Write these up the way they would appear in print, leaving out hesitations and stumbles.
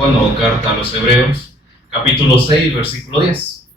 Bueno, carta a los Hebreos, capítulo 6, versículo 10.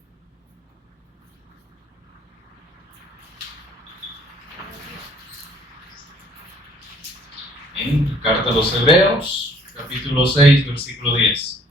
Carta a los Hebreos, capítulo 6, versículo 10.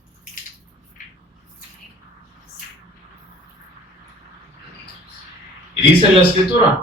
Y dice la Escritura,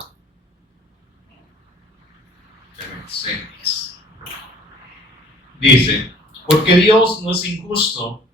dice: porque Dios no es injusto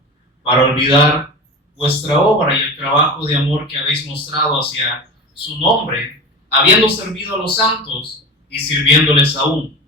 para olvidar vuestra obra y el trabajo de amor que habéis mostrado hacia su nombre, habiendo servido a los santos y sirviéndoles aún.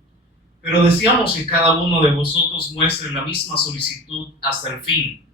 Pero deseamos que cada uno de vosotros muestre la misma solicitud hasta el fin,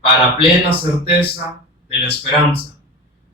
para plena certeza de la esperanza,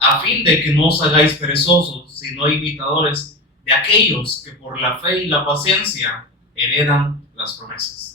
a fin de que no os hagáis perezosos, sino imitadores de aquellos que por la fe y la paciencia heredan las promesas.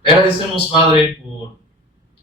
Te agradecemos, Padre, por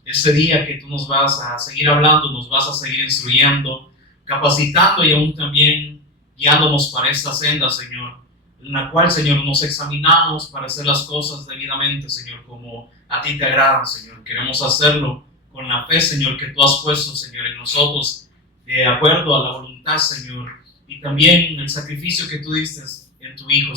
este día que tú nos vas a seguir hablando, nos vas a seguir instruyendo, capacitando y aún también guiándonos para esta senda, Señor, en la cual, Señor, nos examinamos para hacer las cosas debidamente, Señor, como a ti te agradan, Señor. Queremos hacerlo con la fe, Señor, que tú has puesto, Señor, en nosotros, de acuerdo a la voluntad, Señor, y también el sacrificio que tú diste en tu Hijo,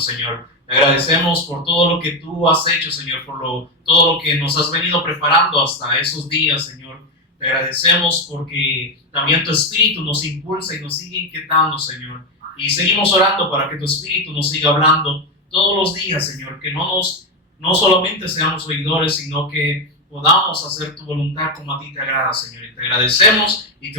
Señor. Te agradecemos por todo lo que tú has hecho, Señor, por todo lo que nos has venido preparando hasta esos días, Señor. Te agradecemos porque también tu Espíritu nos impulsa y nos sigue inquietando, Señor. Y seguimos orando para que tu Espíritu nos siga hablando todos los días, Señor, que no solamente seamos oidores, sino que podamos hacer tu voluntad como a ti te agrada, Señor. Y te agradecemos y te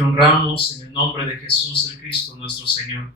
honramos en el nombre de Jesús, el Cristo, nuestro Señor.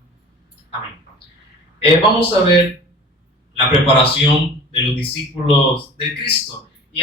Amén. Vamos a ver la preparación de los discípulos del Cristo. Y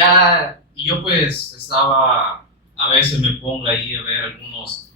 yo pues estaba, a veces me pongo ahí a ver algunos,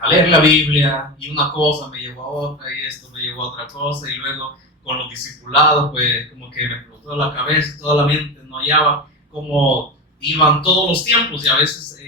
a leer la Biblia, y una cosa me llevó a otra, y esto me llevó a otra cosa, y luego con los discipulados pues como que me explotó la cabeza, toda la mente, no hallaba cómo iban todos los tiempos, y a veces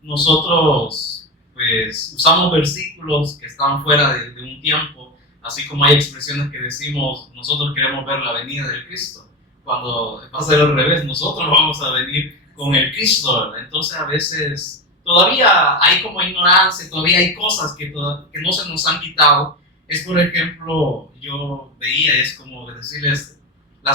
nosotros pues usamos versículos que están fuera de un tiempo. Así como hay expresiones que decimos, nosotros queremos ver la venida del Cristo, cuando va a ser al revés, nosotros vamos a venir con el Cristo, ¿verdad? Entonces a veces todavía hay como ignorancia, todavía hay cosas que no se nos han quitado. Es, por ejemplo, yo veía, es como decirles la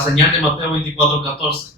señal de Mateo 24:14,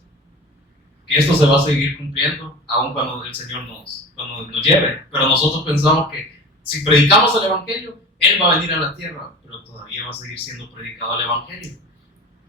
que esto se va a seguir cumpliendo aun cuando el Señor cuando nos lleve, pero nosotros pensamos que si predicamos el Evangelio, Él va a venir a la tierra, pero todavía va a seguir siendo predicado el Evangelio.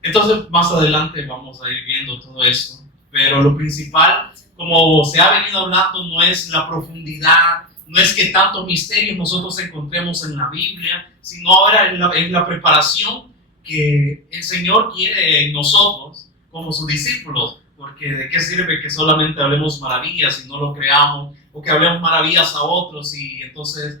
Entonces, más adelante vamos a ir viendo todo esto, pero lo principal, como se ha venido hablando, no es la profundidad, no es que tantos misterios nosotros encontremos en la Biblia, sino ahora en la preparación que el Señor quiere en nosotros como sus discípulos, porque de qué sirve que solamente hablemos maravillas y no lo creamos, o que hablemos maravillas a otros y entonces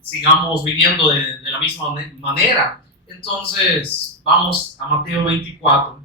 sigamos viviendo de la misma manera. Entonces vamos a Mateo 24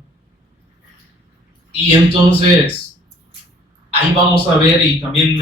y entonces ahí vamos a ver, y también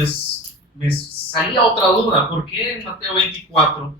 me salía otra duda: ¿por qué en Mateo 24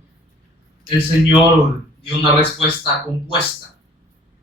el Señor dio una respuesta compuesta,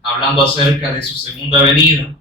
hablando acerca de su segunda venida,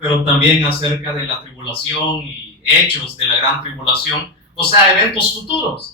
pero también acerca de la tribulación y hechos de la gran tribulación, o sea, eventos futuros?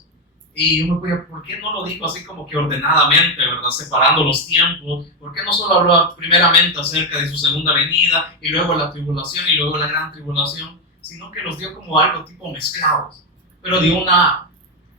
Y yo me pregunto, ¿por qué no lo dijo así como que ordenadamente, verdad? Separando los tiempos. ¿Por qué no solo habló primeramente acerca de su segunda venida y luego la tribulación y luego la gran tribulación? Sino que los dio como algo tipo mezclados. Pero dio una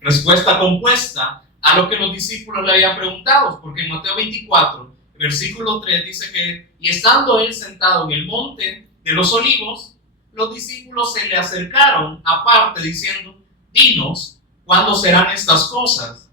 respuesta compuesta a lo que los discípulos le habían preguntado. Porque en Mateo 24, versículo 3 dice que, y estando él sentado en el monte de los olivos, los discípulos se le acercaron aparte diciendo: dinos, ¿cuándo serán estas cosas?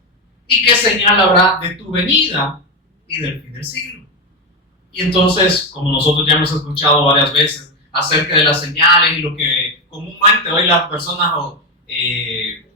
¿Y qué señal habrá de tu venida y del fin del siglo? Y entonces, como nosotros ya hemos escuchado varias veces acerca de las señales y lo que comúnmente hoy las personas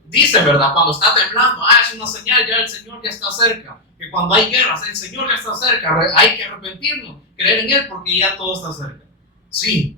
dicen, ¿verdad? Cuando está temblando, es una señal, ya el Señor ya está cerca. Que cuando hay guerras, el Señor ya está cerca, hay que arrepentirnos, creer en Él porque ya todo está cerca. Sí.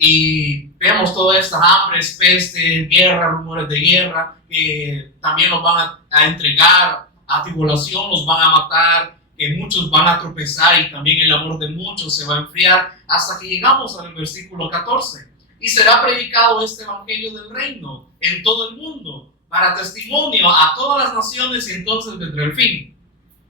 Y vemos todas estas hambres, peste, guerra, rumores de guerra, que también nos van a entregar a tribulación, nos van a matar, que muchos van a tropezar y también el amor de muchos se va a enfriar, hasta que llegamos al versículo 14, y será predicado este evangelio del reino en todo el mundo para testimonio a todas las naciones, y entonces vendrá el fin.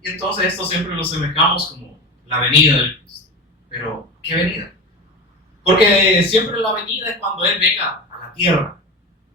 Y entonces esto siempre lo semejamos como la venida del Cristo. Pero, ¿qué venida? Porque siempre la venida es cuando Él venga a la tierra.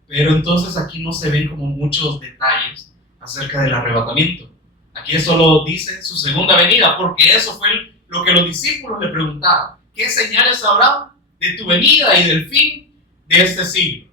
Pero entonces aquí no se ven como muchos detalles acerca del arrebatamiento. Aquí solo dice su segunda venida, porque eso fue lo que los discípulos le preguntaban. ¿Qué señales habrá de tu venida y del fin de este siglo?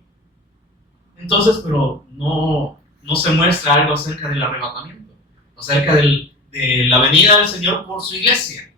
Entonces, pero no se muestra algo acerca del arrebatamiento, acerca de la venida del Señor por su iglesia,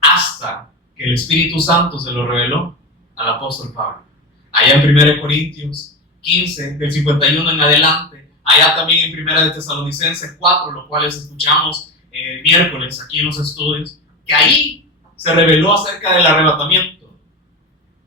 hasta que el Espíritu Santo se lo reveló al apóstol Pablo. Allá en 1 Corintios 15, del 51 en adelante, allá también en 1 de Tesalonicenses 4, lo cual escuchamos el miércoles aquí en los estudios, que ahí se reveló acerca del arrebatamiento.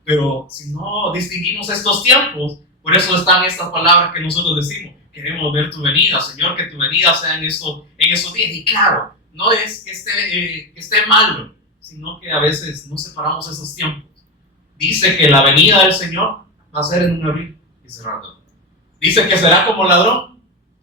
Pero si no distinguimos estos tiempos, por eso están estas palabras que nosotros decimos: queremos ver tu venida, Señor, que tu venida sea en esos días. Y claro, no es que esté malo, sino que a veces no separamos esos tiempos. Dice que la venida del Señor va a ser en un abrir y cerrar. Dice que será como ladrón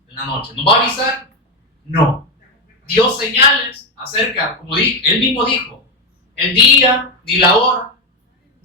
en la noche. ¿Nos va a avisar? No. Dio señales acerca, como Él mismo dijo, el día ni la hora,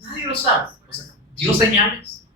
nadie lo sabe. O sea, dio señales.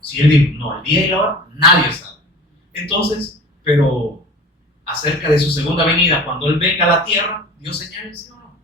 Si Él dijo, no, el día y la hora, nadie sabe. Entonces, pero acerca de su segunda venida, cuando Él venga a la tierra, dio señales, ¿sí o no?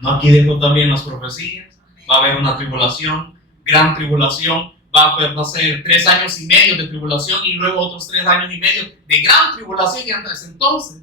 No, aquí dejo también las profecías. Va a haber una tribulación, gran tribulación. Va a ser 3 años y medio de tribulación y luego otros 3 años y medio de gran tribulación. Y hasta ese entonces,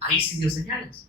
ahí sí dio señales.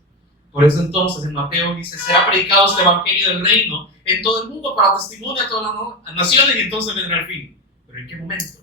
Por eso entonces en Mateo dice: será predicado este evangelio del reino en todo el mundo para testimonio a todas las naciones, y entonces vendrá el fin. ¿Pero en qué momento?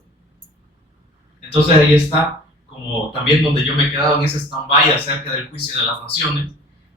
Entonces ahí está como también donde yo me he quedado en ese stand-by acerca del juicio de las naciones,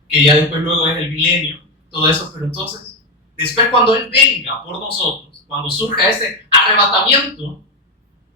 que ya después luego es el milenio, todo eso. Pero entonces, después cuando Él venga por nosotros, cuando surja ese arrebatamiento,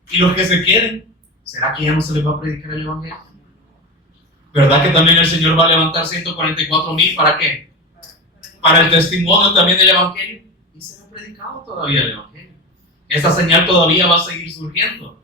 y los que se queden, ¿será que ya no se les va a predicar el evangelio? ¿Verdad que también el Señor va a levantar 144,000? ¿Para qué? Para el testimonio también del evangelio. Y se ha predicado todavía el evangelio. Esta señal todavía va a seguir surgiendo.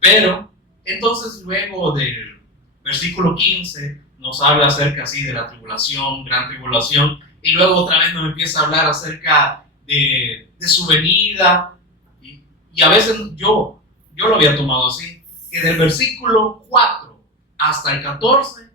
Pero entonces luego del versículo 15 nos habla acerca así de la tribulación, gran tribulación, y luego otra vez nos empieza a hablar acerca de su venida, y a veces yo lo había tomado así, que del versículo 4 hasta el 14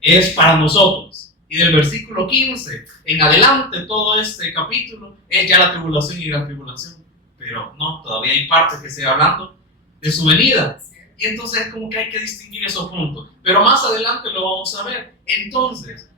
es para nosotros, y del versículo 15 en adelante todo este capítulo es ya la tribulación y gran tribulación. Pero no, todavía hay partes que sigue hablando de su venida, y entonces es como que hay que distinguir esos puntos, pero más adelante lo vamos a ver. Entonces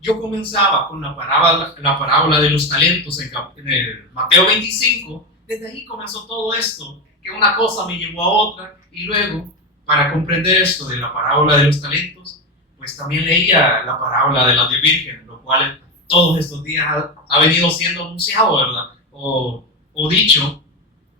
yo comenzaba con la parábola de los talentos en el Mateo 25. Desde ahí comenzó todo esto, que una cosa me llevó a otra, y luego, para comprender esto de la parábola de los talentos, pues también leía la parábola de las 10 vírgenes, lo cual todos estos días ha venido siendo anunciado, ¿verdad? O dicho.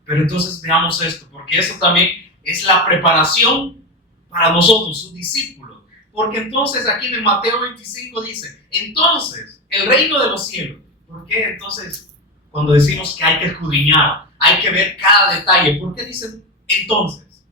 Pero entonces veamos esto, porque eso también es la preparación para nosotros, sus discípulos. Porque entonces aquí en el Mateo 25 dice: entonces, el reino de los cielos. ¿Por qué entonces cuando decimos que hay que escudriñar, hay que ver cada detalle? ¿Por qué dicen entonces?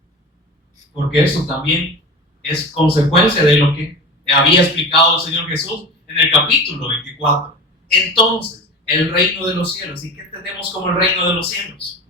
Porque eso también es consecuencia de lo que había explicado el Señor Jesús en el capítulo 24. Entonces, el reino de los cielos. ¿Y qué entendemos como el reino de los cielos?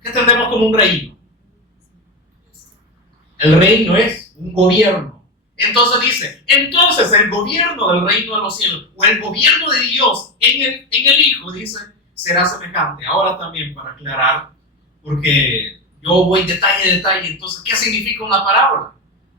¿Qué entendemos como un reino? El reino es un gobierno. Entonces dice: entonces el gobierno del reino de los cielos, o el gobierno de Dios en el Hijo, dice, será semejante. Ahora también, para aclarar, porque yo voy detalle a detalle, entonces, ¿qué significa una parábola?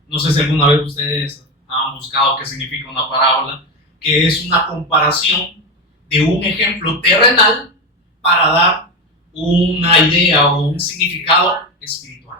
No sé si alguna vez ustedes han buscado qué significa una parábola, que es una comparación de un ejemplo terrenal para dar una idea o un significado espiritual.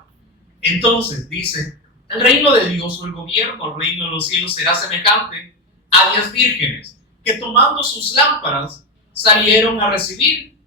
Entonces dice: el reino de Dios, o el gobierno, el reino de los cielos, será semejante a 10 vírgenes que, tomando sus lámparas, salieron a recibir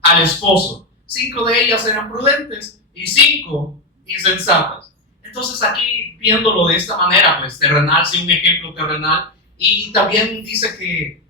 al esposo. 5 de ellas eran prudentes y 5 insensatas. Entonces aquí, viéndolo de esta manera, pues terrenal, sí, un ejemplo terrenal. Y también dice que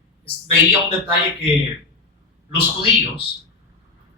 veía un detalle que los judíos,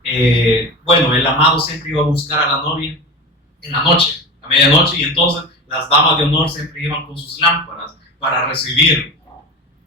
el amado siempre iba a buscar a la novia en la noche, a medianoche, y entonces las damas de honor siempre iban con sus lámparas para recibirlo.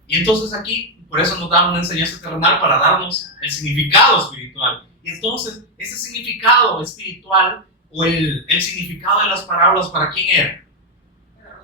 Y entonces aquí, por eso nos dan una enseñanza terrenal para darnos el significado espiritual. Y entonces, ese significado espiritual o el significado de las parábolas, ¿para quién era?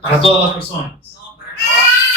Para todas las personas.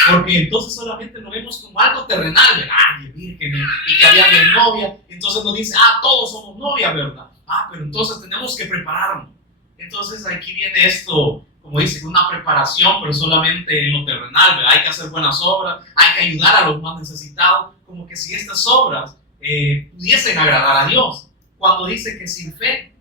Porque entonces solamente lo vemos como algo terrenal, ¿verdad? Ay, vírgenes, y que había de novia. Entonces nos dice, todos somos novia, ¿verdad? Pero entonces tenemos que prepararnos. Entonces aquí viene esto, como dice, una preparación, pero solamente en lo terrenal, ¿verdad? Hay que hacer buenas obras, hay que ayudar a los más necesitados, como que si estas obras pudiesen agradar a Dios. Cuando dice que sin fe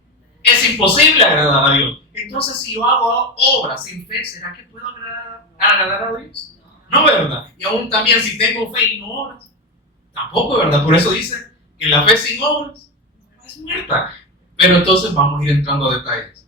es imposible agradar a Dios. Entonces, si yo hago obras sin fe, ¿será que puedo agradar a Dios? No, ¿verdad? Y aún también si tengo fe y no obras, tampoco, ¿verdad? Por eso dice que la fe sin obras es muerta. Pero entonces vamos a ir entrando a detalles.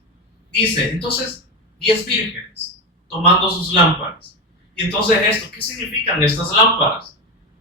Dice, entonces, 10 vírgenes tomando sus lámparas. Y entonces esto, ¿qué significan estas lámparas?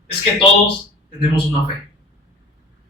Es que todos tenemos una fe.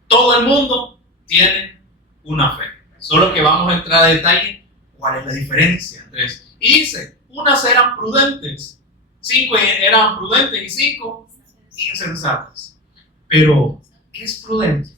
Todo el mundo tiene una fe. Solo que vamos a entrar a detalle cuál es la diferencia entre eso. Y dice, unas eran prudentes, 5 eran prudentes y 5 insensatas. Pero, ¿qué es prudencia?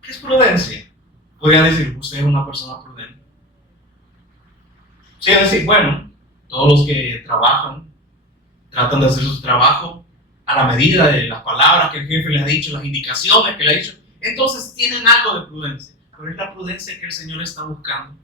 ¿Qué es prudencia? Voy a decir, usted es una persona prudente. Sí, decir, bueno, todos los que trabajan tratan de hacer su trabajo a la medida de las palabras que el jefe les ha dicho, las indicaciones que le ha dicho. Entonces tienen algo de prudencia, pero es la prudencia que el Señor está buscando.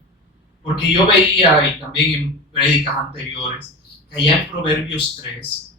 Porque yo veía, y también en prédicas anteriores, que allá en Proverbios 3,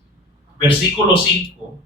versículo 5,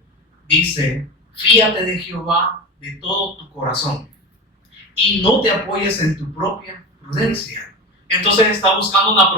dice, fíate de Jehová de todo tu corazón y no te apoyes en tu propia prudencia. Entonces está buscando una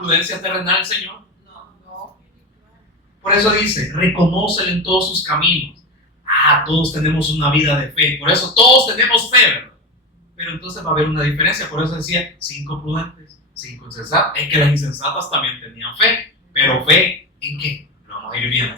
prudencia terrenal el Señor. No. Por eso dice, reconócelo en todos sus caminos. Todos tenemos una vida de fe, por eso todos tenemos fe, ¿verdad? Pero entonces va a haber una diferencia. Por eso decía 5 prudentes, 5 insensatas. Es que las insensatas también tenían fe, pero fe ¿en qué? Lo vamos a ir viendo.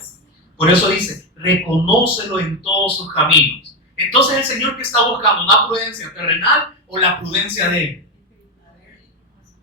Por eso dice, reconócelo en todos sus caminos. Entonces el Señor, que está buscando, una prudencia terrenal o la prudencia de Él.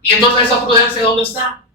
Y entonces esa prudencia, ¿dónde está?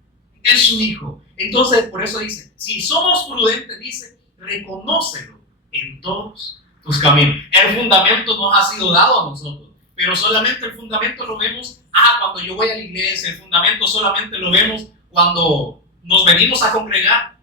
En su Hijo. Entonces por eso dice, si somos prudentes, dice, reconócelo en todos tus caminos. El fundamento nos ha sido dado a nosotros, pero solamente el fundamento lo vemos cuando yo voy a la iglesia. El fundamento solamente lo vemos cuando nos venimos a congregar.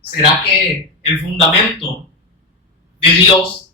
¿Será que el fundamento de Dios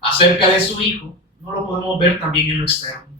acerca de su Hijo no lo podemos ver también en lo externo?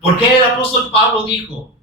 ¿Por qué el apóstol Pablo dijo,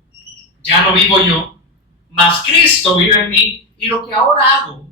ya no vivo yo, mas Cristo vive en mí, y lo que ahora hago,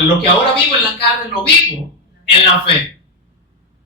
lo que ahora vivo en la carne, lo vivo en la fe?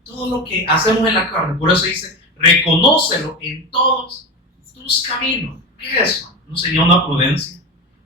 Todo lo que hacemos en la carne, por eso dice, reconócelo en todos tus caminos. ¿Qué es eso? ¿No sería una prudencia?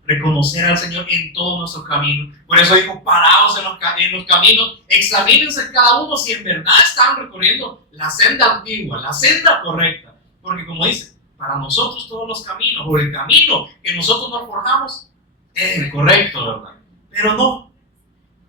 Reconocer al Señor en todos nuestros caminos. Por eso dijo, paraos en los caminos, examínense cada uno si en verdad están recorriendo la senda antigua, la senda correcta. Porque como dice, para nosotros todos los caminos, o el camino que nosotros nos forjamos, es el correcto, ¿verdad? Pero no.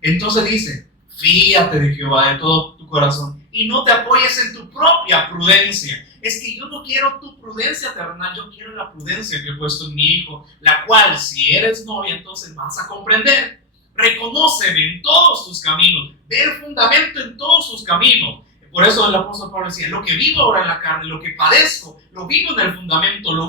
Entonces dice, fíate de Jehová de todo tu corazón y no te apoyes en tu propia prudencia. Es que yo no quiero tu prudencia terrenal, yo quiero la prudencia que he puesto en mi Hijo, la cual, si eres novia, entonces vas a comprender. Reconóceme en todos tus caminos, ve el fundamento en todos tus caminos. Por eso el apóstol Pablo decía, lo que vivo ahora en la carne, lo que padezco, lo vivo en el fundamento, lo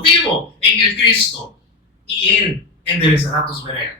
vivo en el Cristo, y Él enderezará tus veredas.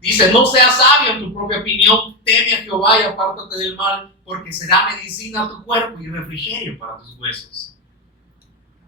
Dice, no seas sabio en tu propia opinión, teme a Jehová y apártate del mal, porque será medicina a tu cuerpo y refrigerio para tus huesos.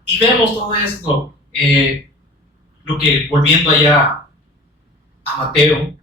Y vemos todo esto, lo que, volviendo allá a Mateo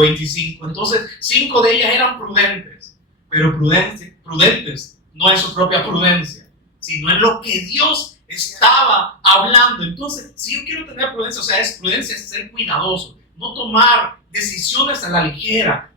25, entonces 5 de ellas eran prudentes, pero prudentes no en su propia prudencia, sino en lo que Dios estaba hablando. Entonces, si yo quiero tener prudencia, o sea, prudencia es ser cuidadoso, no tomar decisiones a la ligera,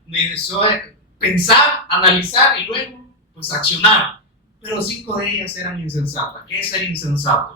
pensar, analizar y luego pues accionar. Pero 5 de ellas eran insensatas. ¿Qué es ser insensato?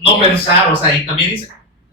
No pensar, o sea, y también dice,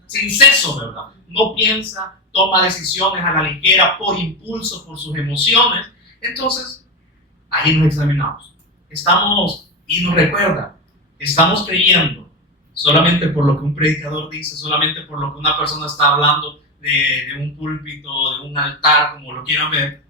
sin ceso, ¿verdad? No piensa, toma decisiones a la ligera por impulso, por sus emociones. Entonces, ahí nos examinamos. Y nos recuerda, estamos creyendo solamente por lo que un predicador dice, solamente por lo que una persona está hablando de un púlpito, de un altar, como lo quieran ver,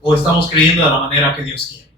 o estamos creyendo de la manera que Dios quiere.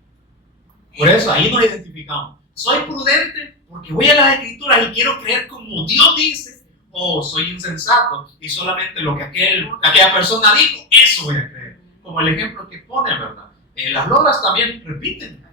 Por eso ahí nos identificamos. Soy prudente porque voy a las escrituras y quiero creer como Dios dice, o soy insensato y solamente lo que aquella persona dijo, eso voy a creer. Como el ejemplo que pone, ¿verdad? Las logras también repiten.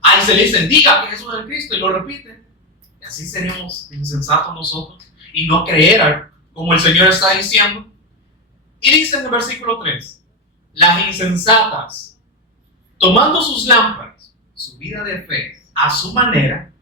Ahí se le dicen, diga que Jesús es el Cristo, y lo repiten. Y así seremos insensatos nosotros y no creer como el Señor está diciendo. Y dice en el versículo 3, las insensatas, tomando sus lámparas, su vida de fe, a su manera,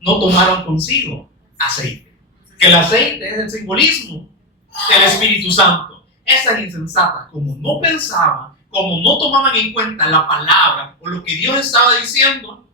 no tomaron consigo aceite. Que el aceite es el simbolismo del Espíritu Santo. Esas insensatas, como no pensaban, como no tomaban en cuenta la palabra o lo que Dios estaba diciendo,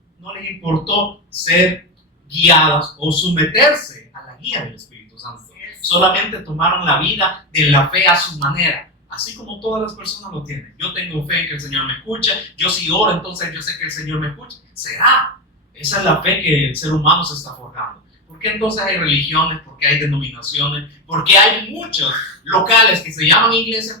no les importó ser guiadas o someterse a la guía del Espíritu Santo. Solamente tomaron la vida de la fe a su manera, así como todas las personas lo tienen. Yo tengo fe en que el Señor me escucha, yo si oro, entonces yo sé que el Señor me escucha. Será. Esa es la fe que el ser humano se está forjando. ¿Por qué entonces hay religiones? ¿Por qué hay denominaciones? ¿Por qué hay muchos locales que se llaman iglesias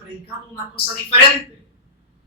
predicando una cosa diferente?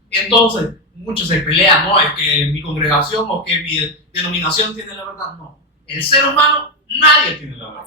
Entonces, muchos se pelean, no, es que mi congregación o que mi denominación tiene la verdad. No, el ser humano, nadie tiene la verdad.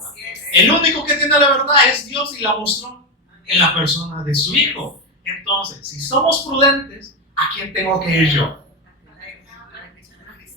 El único que tiene la verdad es Dios y la mostró en la persona de su Hijo. Entonces, si somos prudentes, ¿a quién tengo que ir yo?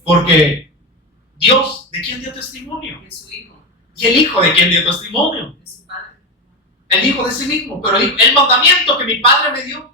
Porque Dios, ¿de quién dio testimonio? De su Hijo. ¿Y el Hijo de quién dio testimonio? De su Padre. Él dijo de sí mismo, pero dijo, el mandamiento que mi Padre me dio,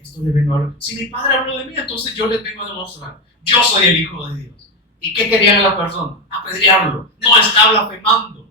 esto le vengo a hablar. Si mi Padre habló de mí, entonces yo les vengo a demostrar. Yo soy el Hijo de Dios. ¿Y qué querían las personas? Apedrearlo. No está blasfemando.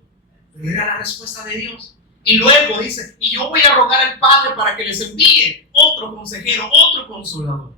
Pero era la respuesta de Dios. Y luego dice, y yo voy a rogar al Padre para que les envíe otro consejero, otro consolador,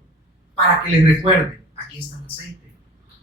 para que les recuerde, aquí está el aceite,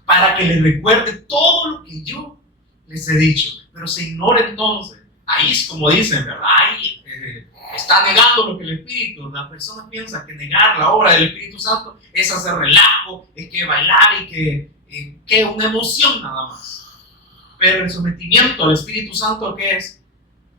para que les recuerde todo lo que yo les he dicho. Pero se ignora entonces. Ahí es como dicen, ¿verdad? Ahí está negando lo que el Espíritu. La persona piensa que negar la obra del Espíritu Santo es hacer relajo, es que bailar y que una emoción nada más. Pero el sometimiento al Espíritu Santo, ¿qué es?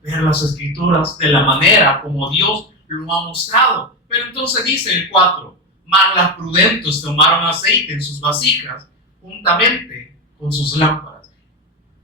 Ver las Escrituras de la manera como Dios lo ha mostrado. Pero entonces dice el 4, mas las prudentes tomaron aceite en sus vasijas juntamente con sus lámparas.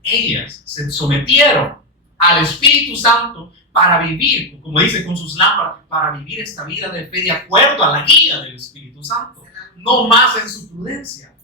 Ellas se sometieron al Espíritu Santo para vivir, como dice, con sus lámparas, para vivir esta vida de fe de acuerdo a la guía del Espíritu Santo. No más en su prudencia,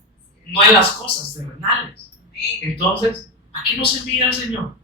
no en las cosas terrenales. Entonces, ¿a qué nos envía el Señor?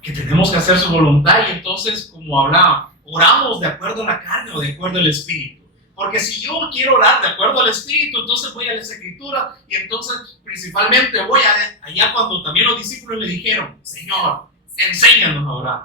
Que tenemos que hacer su voluntad, y entonces, como hablaba, oramos de acuerdo a la carne o de acuerdo al Espíritu. Porque si yo quiero orar de acuerdo al Espíritu, entonces voy a las Escrituras, y entonces principalmente voy allá cuando también los discípulos le dijeron, Señor, enséñanos a orar.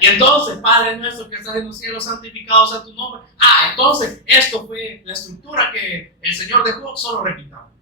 Y entonces, Padre nuestro que estás en los cielos, santificado sea tu nombre. Entonces, esto fue la estructura que el Señor dejó, solo repitamos.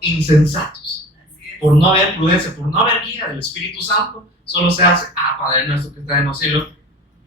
Insensatos. Por no haber prudencia, por no haber guía del Espíritu Santo, solo se hace, Padre nuestro que estás en los cielos,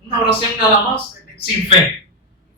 una oración nada más, sin fe.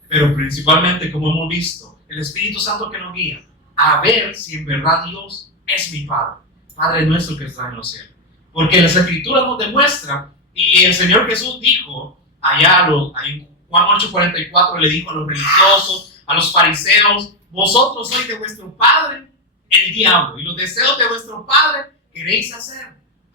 Pero principalmente, como hemos visto, el Espíritu Santo que nos guía a ver si en verdad Dios es mi Padre, Padre nuestro que está en los cielos. Porque las Escrituras nos demuestran, y el Señor Jesús dijo allá en Juan 8:44, le dijo a los religiosos, a los fariseos, vosotros sois de vuestro padre el diablo, y los deseos de vuestro padre queréis hacer.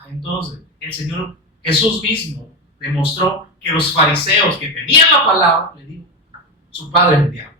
Entonces el Señor Jesús mismo demostró que los fariseos que tenían la palabra, le dijo, su padre es el diablo.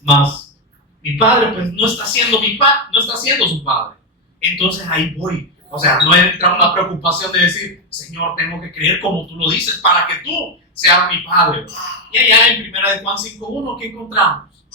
Mas mi padre pues no está siendo no está siendo su padre. Entonces ahí voy. O sea, no entra una preocupación de decir, Señor, tengo que creer como tú lo dices para que tú seas mi Padre. Y allá en 1 Juan 5:1, ¿qué encontramos?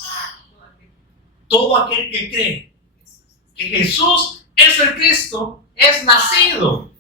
Todo aquel que cree que Jesús es el Cristo es nacido,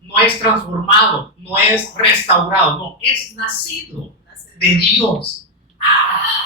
no es transformado, no es restaurado, no, es nacido de Dios.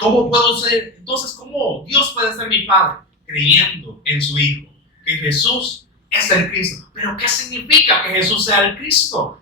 ¿Cómo puedo ser? Entonces, ¿cómo Dios puede ser mi Padre? Creyendo en su Hijo, que Jesús es el Cristo. Pero ¿qué significa que Jesús sea el Cristo?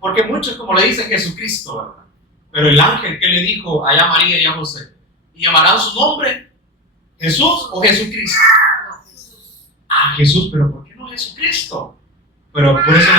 Porque muchos como le dicen Jesucristo, ¿verdad? Pero el ángel, ¿qué le dijo allá a María y a José? ¿Y llamarán su nombre Jesús o Jesucristo? Ah, Jesús, pero ¿por qué no Jesucristo? Pero por eso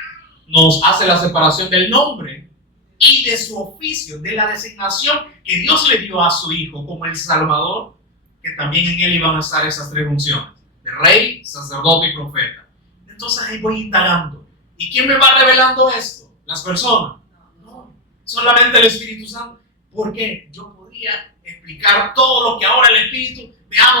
nos hace la separación del nombre y de su oficio, de la designación que Dios le dio a su Hijo como el Salvador, que también en él iban a estar esas tres funciones, de rey, sacerdote y profeta. Entonces ahí voy indagando. ¿Y quién me va revelando esto? ¿Las personas? No, solamente el Espíritu Santo. ¿Por qué? Yo podría explicar todo lo que ahora el Espíritu me ha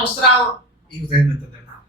mostrado y ustedes no entienden nada.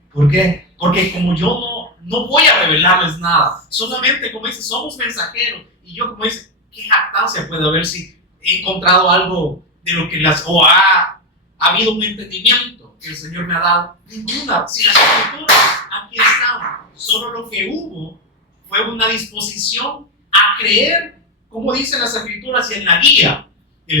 ¿Por qué? Porque como yo no voy a revelarles nada, solamente, como dice, somos mensajeros. Y yo, como dice, ¿qué jactancia puede haber si he encontrado algo de lo que ha habido un entendimiento que el Señor me ha dado? Ninguna. Si las escrituras aquí están, solo lo que hubo fue una disposición a creer, como dicen las escrituras, y en la guía del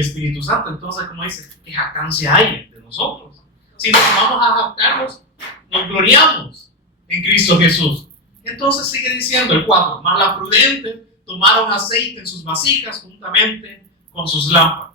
Espíritu Santo. Entonces, como dice, ¿qué jactancia hay de nosotros? Si nos vamos a jactarnos, nos gloriamos en Cristo Jesús. Entonces sigue diciendo el 4, mas las prudentes tomaron aceite en sus vasijas juntamente con sus lámparas.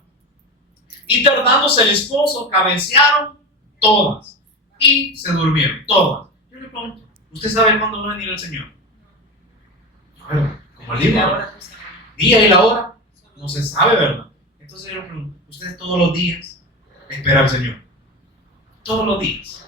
Y tardándose el esposo, cabecearon todas y se durmieron todas. Yo le pregunto, ¿usted sabe cuándo va a venir el Señor? A ver, como el libro, día y la hora, no se sabe, ¿verdad? Entonces yo le pregunto, ¿usted todos los días espera al Señor? Todos los días.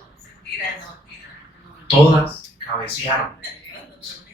Todas cabecearon.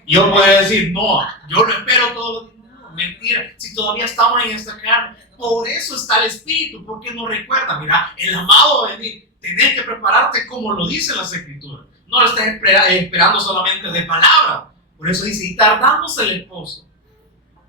Y yo puedo decir, no, yo lo espero todos los días. No, mentira, si todavía estamos en esta carne. Por eso está el Espíritu, porque nos recuerda, mira, el amado va a venir. Tenés que prepararte como lo dicen las Escrituras. No lo estás esperando solamente de palabra. Por eso dice, y tardándose el esposo.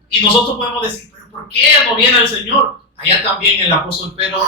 Y nosotros podemos decir, pero ¿por qué no viene el Señor? Allá también el apóstol Pedro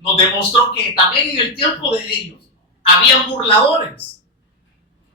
nos demostró que también en el tiempo de ellos habían burladores.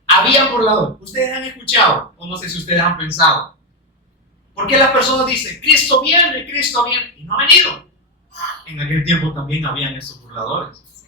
Habían burladores. Ustedes han escuchado, o no sé si ustedes han pensado, ¿por qué las personas dicen, Cristo viene, y no ha venido? En aquel tiempo también habían esos burladores.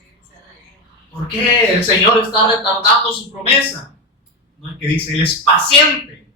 ¿Por qué el Señor está retardando su promesa? No es que dice, Él es paciente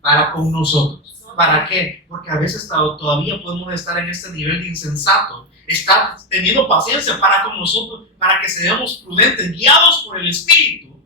para con nosotros. ¿Para qué? Porque a veces todavía podemos estar en este nivel de insensato. Está teniendo paciencia para con nosotros, para que seamos prudentes, guiados por el Espíritu.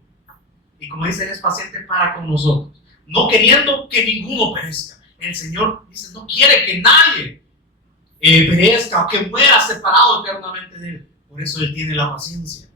Y como dice, Él es paciente para con nosotros, no queriendo que ninguno perezca. El Señor dice, no quiere que nadie perezca o que muera separado eternamente de Él. Por eso Él tiene la paciencia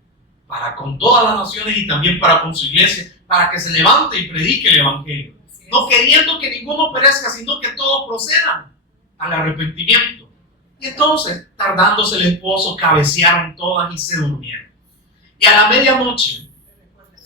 para con todas las naciones y también para con su iglesia, para que se levante y predique el Evangelio. No queriendo que ninguno perezca, sino que todos procedan al arrepentimiento. Y entonces, tardándose el esposo, cabecearon todas y se durmieron. Y a la medianoche,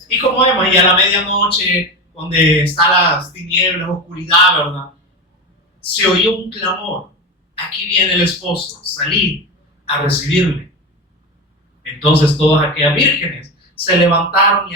y como vemos, y a la medianoche, donde están las tinieblas, oscuridad, ¿verdad? Se oyó un clamor. Aquí viene el esposo, salid a recibirle. Entonces todas aquellas vírgenes se levantaron y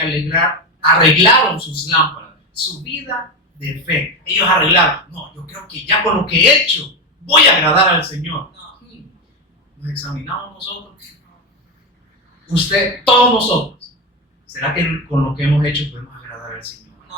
arreglaron sus lámparas, su vida de fe. Ellos arreglaron, no, yo creo que ya con lo que he hecho voy a agradar al Señor. Nos examinamos nosotros, usted, todos nosotros. ¿Será que con lo que hemos hecho podemos agradar al Señor? No.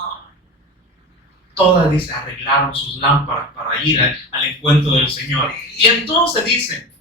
Todas, dice, arreglaron sus lámparas para ir al encuentro del Señor. Y entonces dice,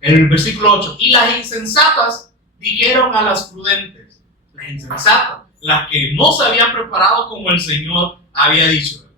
en el versículo 8, y las insensatas dijeron a las prudentes, las insensatas, las que no se habían preparado como el Señor había dicho,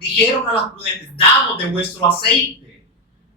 dijeron a las prudentes, danos de vuestro aceite,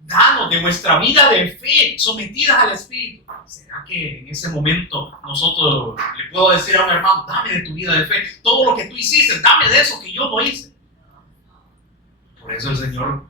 danos de vuestra vida de fe, sometidas al Espíritu. ¿Será que en ese momento nosotros le puedo decir a un hermano, dame de tu vida de fe, todo lo que tú hiciste, dame de eso que yo no hice? Por eso el Señor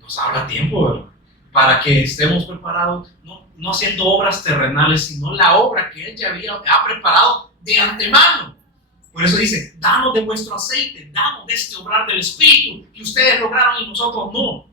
nos habla a tiempo, ¿verdad? Para que estemos preparados, no haciendo obras terrenales, sino la obra que Él ya ha preparado de antemano. Por eso dice, danos de vuestro aceite, danos de este obrar del Espíritu que ustedes lograron y nosotros no.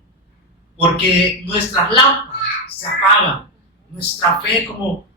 Porque nuestras lámparas se apagan, nuestra fe como...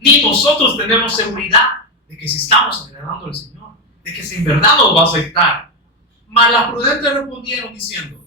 Ni nosotros tenemos seguridad de que si estamos agradando al Señor, de que si en verdad nos va a aceptar. Mas las prudentes respondieron diciendo,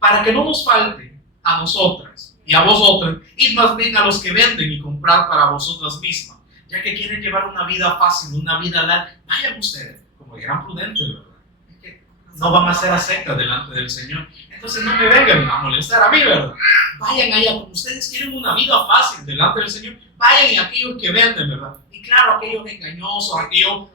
para que no nos falte a nosotras y a vosotras, id más bien a los que venden y comprar para vosotras mismas, ya que quieren llevar una vida fácil, una vida larga. Vayan ustedes, como eran prudentes, ¿verdad? Es que no van a ser aceptas delante del Señor. Entonces no me vengan a molestar a mí, ¿verdad? Vayan allá, como ustedes quieren una vida fácil delante del Señor, vayan y aquellos que venden, ¿verdad? Y claro, aquellos engañosos, aquellos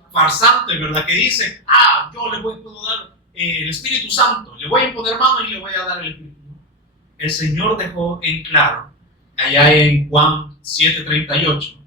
farsantes, ¿verdad? Que dicen, yo le puedo dar el Espíritu Santo, le voy a imponer mano y le voy a dar el Espíritu. El Señor dejó en claro, allá en Juan 7:38,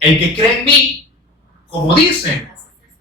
el que cree en mí, como dicen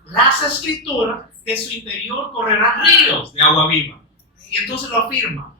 las Escrituras, de su interior correrán ríos de agua viva. Y entonces lo afirma.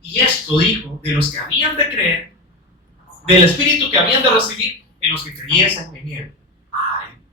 Y esto dijo de los que habían de creer, del Espíritu que habían de recibir en los que creyesen en Él.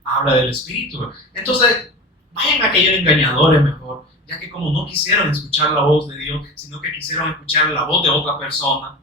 Habla del Espíritu. Entonces, vayan aquellos engañadores mejor, ya que como no quisieron escuchar la voz de Dios, sino que quisieron escuchar la voz de otra persona,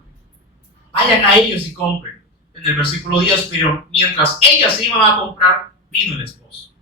vayan a ellos y compren. En el versículo 10, pero mientras ellas iban a comprar, vino el esposo.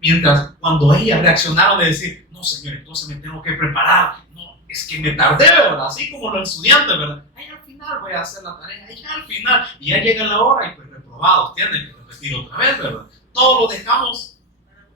Mientras, cuando ellas reaccionaron de decir, no, Señor, entonces me tengo que preparar, no, es que me tardé, ¿verdad? Así como los estudiantes, ¿verdad? Ahí al final voy a hacer la tarea, ahí al final, y ya llega la hora y pues reprobados, tienen que repetir otra vez, ¿verdad? Todo lo dejamos,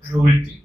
pero último.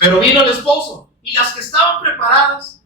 Pero vino el esposo, y las que estaban preparadas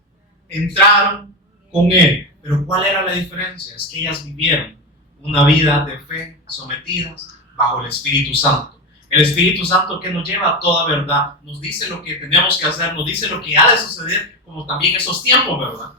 entraron con él. Pero ¿cuál era la diferencia? Es que ellas vivieron una vida de fe sometidas bajo el Espíritu Santo. El Espíritu Santo que nos lleva a toda verdad, nos dice lo que tenemos que hacer, nos dice lo que ha de suceder, como también esos tiempos, ¿verdad?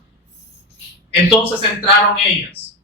Entonces entraron ellas.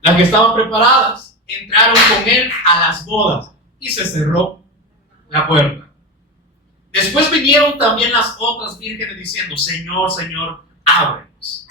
Las que estaban preparadas entraron con él a las bodas y se cerró la puerta. Después vinieron también las otras vírgenes diciendo, Señor, Señor, ábrenos.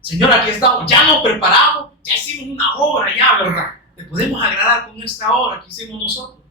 Señor, aquí estamos, ya nos preparamos, ya hicimos una obra ya, ¿verdad? Te podemos agradar con esta obra que hicimos nosotros.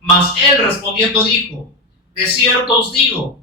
Mas él respondiendo dijo, de cierto os digo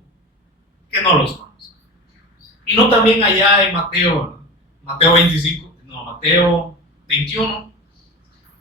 que no los conozco. Y no también allá en Mateo 21,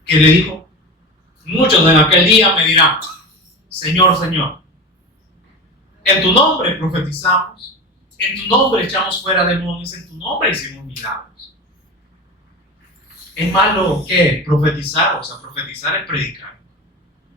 que le dijo, muchos en aquel día me dirán, Señor, Señor, en tu nombre profetizamos, en tu nombre echamos fuera demonios, en tu nombre hicimos milagros. ¿Es malo qué? Profetizar, o sea, profetizar es predicar.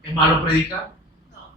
¿Es malo predicar? No.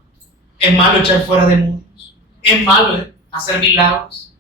¿Es malo echar fuera demonios? ¿Es malo hacer milagros?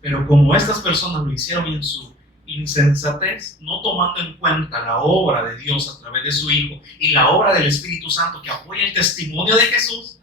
Pero como estas personas lo hicieron en su insensatez, no tomando en cuenta la obra de Dios a través de su Hijo y la obra del Espíritu Santo que apoya el testimonio de Jesús,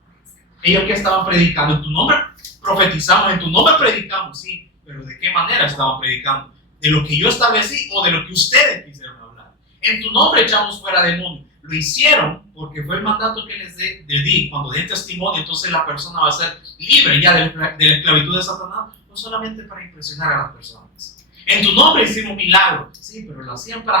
ellos que estaban predicando, en tu nombre profetizamos, en tu nombre predicamos, sí, pero ¿de qué manera estaban predicando? ¿De lo que yo establecí o de lo que ustedes quisieron hablar? En tu nombre echamos fuera demonios. Lo hicieron porque fue el mandato que les di. Cuando den testimonio, entonces la persona va a ser libre ya de la esclavitud de Satanás, no solamente para impresionar a las personas. En tu nombre hicimos milagros. Sí, pero lo hacían para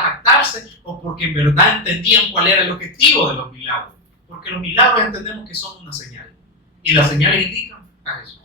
jactarse o porque en verdad entendían cuál era el objetivo de los milagros. Porque los milagros entendemos que son una señal. Y las señales indican a Jesús.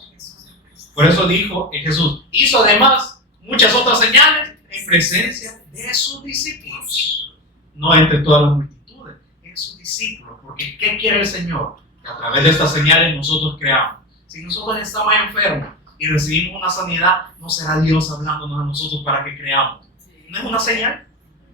Por eso dijo que Jesús hizo además muchas otras señales en presencia de sus discípulos. No entre todas las multitudes, en sus discípulos. Porque ¿qué quiere el Señor? Que a través de estas señales nosotros creamos. Si nosotros estamos enfermos y recibimos una sanidad, no será Dios hablándonos a nosotros para que creamos. ¿No es una señal?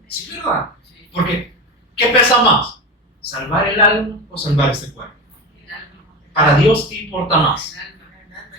Sí, ¿verdad? Porque ¿qué pesa más? ¿Salvar el alma o salvar este cuerpo? Para Dios, ¿qué importa más?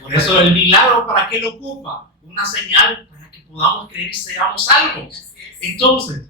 Por eso el milagro, ¿para qué lo ocupa? Una señal para que podamos creer y seamos salvos. Entonces,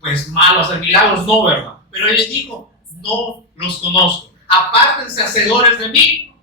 pues malo hacer milagros, no, ¿verdad? Pero él les dijo, no los conozco. Apártense, hacedores de mí.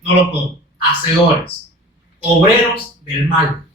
No los conozco. Hacedores, obreros del mal.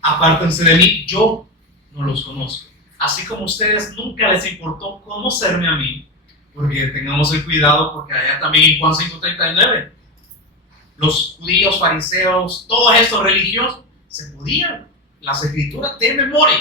Apártense de mí, yo no los conozco. Así como ustedes nunca les importó conocerme a mí, porque tengamos el cuidado, porque allá también en Juan 5:39, los judíos, fariseos, todos estos religiosos, se podían las escrituras de memoria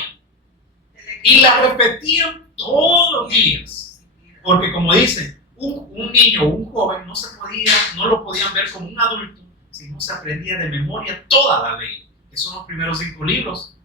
y las repetían todos los días, porque como dicen, un niño o un joven no lo podían ver como un adulto si no se aprendía de memoria toda la ley, que son los primeros 5 libros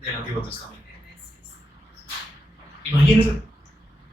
del Antiguo Testamento. Imagínense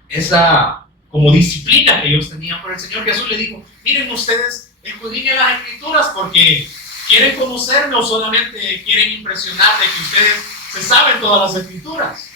esa como disciplina que ellos tenían, pero el Señor Jesús le dijo, miren ustedes, escudriñen las escrituras porque quieren conocerme o solamente quieren impresionar de que ustedes se saben todas las escrituras.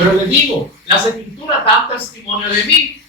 Pero les digo, las escrituras dan testimonio de mí,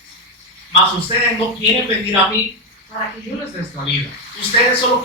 mas ustedes no quieren venir a mí para que yo les dé esta vida. Ustedes solo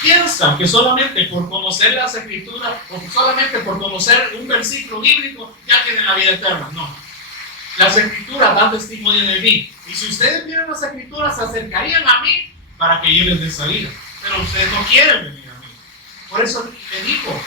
piensan que solamente por conocer las escrituras o solamente por conocer un versículo bíblico ya tienen la vida eterna. No. Las escrituras dan testimonio de mí. Y si ustedes vieran las escrituras, se acercarían a mí para que yo les dé esa vida. Pero ustedes no quieren venir a mí. Por eso le dijo,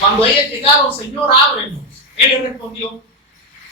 cuando ellos llegaron, Señor, ábrenos. Él le respondió,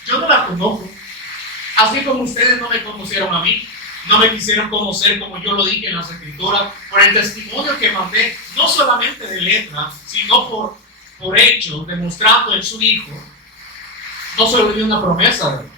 yo no la conozco. Así como ustedes no me conocieron a mí, no me quisieron conocer como yo lo dije en las escrituras, por el testimonio que mandé, no solamente de letra, sino por hecho, demostrando en su Hijo. No solo dio una promesa, ¿verdad?,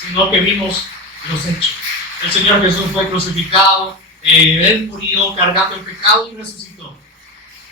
sino que vimos los hechos. El Señor Jesús fue crucificado, Él murió cargando el pecado y resucitó.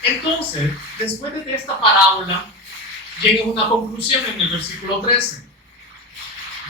Entonces, después de esta parábola, llega una conclusión en el versículo 13.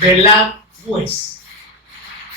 Velad pues.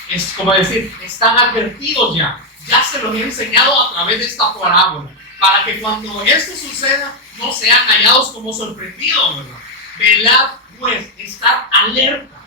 Es como decir, están advertidos ya se los he enseñado a través de esta parábola, para que cuando esto suceda, no sean hallados como sorprendidos, ¿verdad? Velad pues, estar alerta,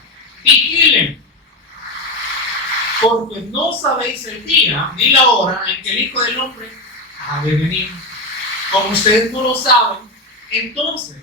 vigilen, porque no sabéis el día ni la hora en que el Hijo del Hombre ha de venir. Como ustedes no lo saben, entonces,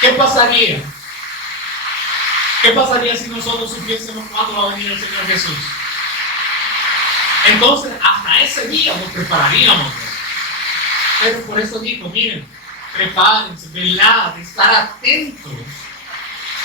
¿qué pasaría? ¿Qué pasaría si nosotros supiésemos cuándo va a venir el Señor Jesús? Entonces, hasta ese día nos prepararíamos, ¿verdad? Pero por eso dijo, miren, prepárense, velad, estar atentos,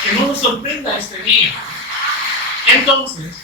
que no nos sorprenda este día. Entonces,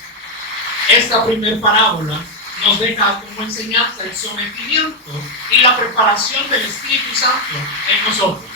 esta primer parábola nos deja como enseñanza el sometimiento y la preparación del Espíritu Santo en nosotros.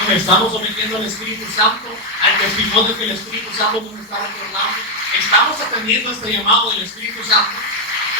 Nos estamos sometiendo al Espíritu Santo, al testimonio que el Espíritu Santo nos está recordando. Estamos atendiendo este llamado del Espíritu Santo.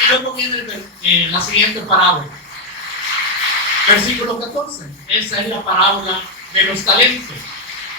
Y luego viene la siguiente parábola. Versículo 14. Esa es la parábola de los talentos.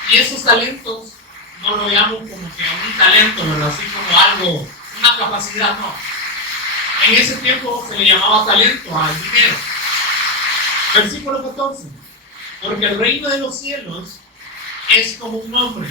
Y esos talentos no lo veamos como que un talento, ¿verdad? Así como algo, una capacidad, no. En ese tiempo se le llamaba talento al dinero. Versículo 14. Porque el reino de los cielos es como un hombre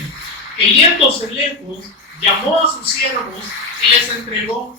que yéndose lejos llamó a sus siervos y les entregó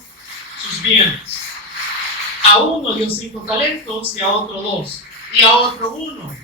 sus bienes. A uno dio 5 talentos y a otro 2 y a otro 1,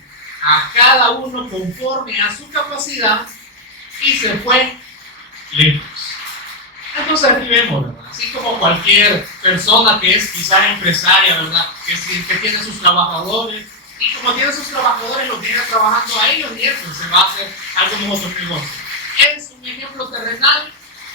a cada uno conforme a su capacidad, y se fue lejos. Entonces aquí vemos, ¿verdad? Así como cualquier persona que es quizá empresaria, ¿verdad? Que tiene sus trabajadores, y como tiene sus trabajadores, los tiene trabajando a ellos, y eso se va a hacer algo como otro negocio. Es un ejemplo terrenal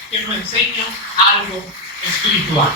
que nos enseña algo espiritual.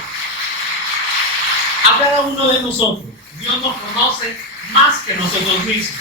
A cada uno de nosotros, Dios nos conoce más que nosotros mismos.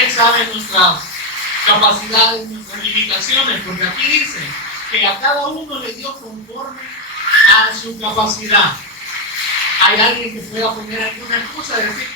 Él sabe nuestras capacidades, nuestras limitaciones, porque aquí dice que a cada uno le dio conforme a su capacidad. Hay alguien que pueda poner alguna excusa y decir,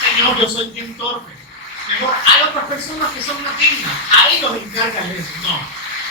Señor, yo soy bien torpe. Mejor, hay otras personas que son más dignas. A ellos encargan eso. No,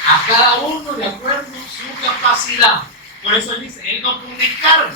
a cada uno de acuerdo a su capacidad. Por eso él dice, él no pone carga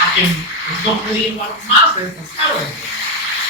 a quien no puede llevar más de estas cargas,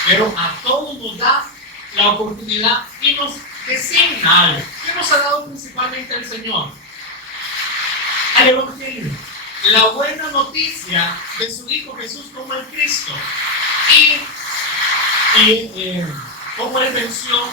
pero a todos nos da la oportunidad y nos designa algo. ¿Qué nos ha dado principalmente el Señor? El Evangelio, la buena noticia de su Hijo Jesús como el Cristo, y cómo Él venció,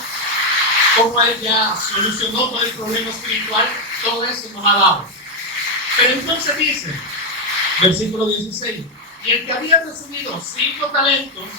cómo Él ya solucionó todo el problema espiritual. Todo eso nos ha dado. Pero entonces dice, versículo 16, y el que había recibido 5 talentos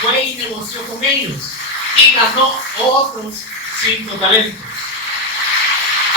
fue y negoció con ellos y ganó otros 5 talentos.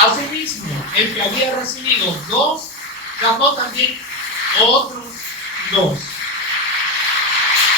Asimismo, el que había recibido 2 ganó también otros 2.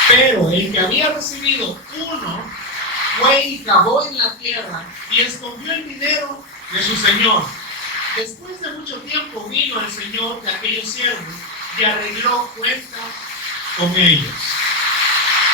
Pero el que había recibido 1 fue y cavó en la tierra y escondió el dinero de su señor. Después de mucho tiempo vino el señor de aquellos siervos y arregló cuentas con ellos.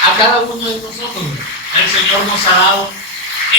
A cada uno de nosotros el Señor nos ha dado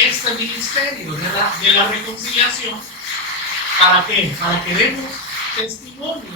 este ministerio de la reconciliación. ¿Para qué? Para que demos testimonio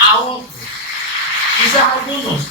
a otros. Quizás algunos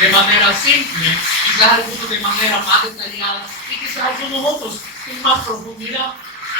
de manera simple, quizás algunos de manera más detallada, y quizás algunos otros con más profundidad.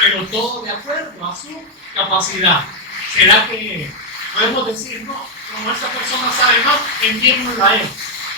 pero todo de acuerdo a su capacidad. ¿Será que podemos decir, no, como esta persona sabe más, enviémoslo a él?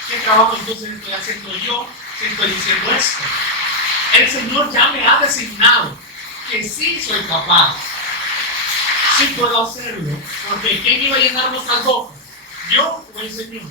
¿Qué trabajo entonces estoy haciendo yo si estoy diciendo esto? El Señor ya me ha designado que sí soy capaz, sí puedo hacerlo, porque ¿quién iba a llenar nuestras bocas? ¿Yo o el Señor?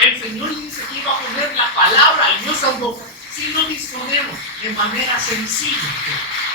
El Señor dice que iba a poner la palabra en nuestras bocas si no disponemos de manera sencilla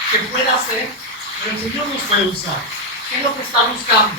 que pueda hacer, pero el Señor nos puede usar. ¿Qué es lo que está buscando?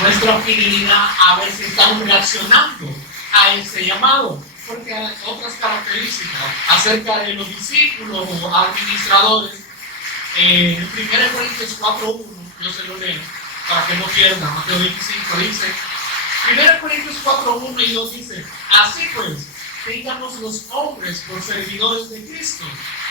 Nuestra fidelidad, a ver si estamos reaccionando a ese llamado, porque hay otras características acerca de los discípulos o administradores. En 1 Corintios 4:1, yo se lo leo para que no pierdan. Mateo 25 dice, 1 Corintios 4:1 y 2 dice, así pues, ténganos los hombres por servidores de Cristo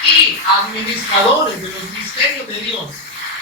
y administradores de los misterios de Dios.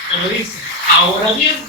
Pero dice, ahora bien,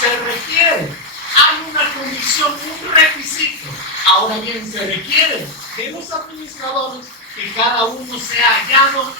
se requiere, hay una condición, un requisito. Ahora bien, se requiere de los administradores que cada uno sea hallado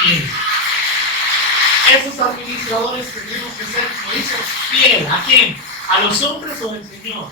fiel. Esos administradores tenemos que ser, como dice, fiel. ¿A quién? ¿A los hombres o al Señor?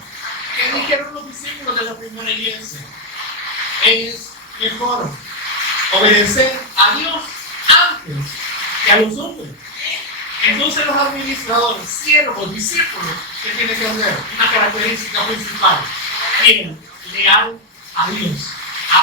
¿Qué dijeron los discípulos de la primera iglesia? Es mejor obedecer a Dios antes que a los hombres. Entonces los administradores, siervos, discípulos, ¿qué tienen que hacer? Una característica principal: fiel, leal a Dios.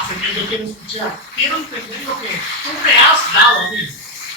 Señor, yo quiero escuchar, quiero entender lo que tú me has dado a mí,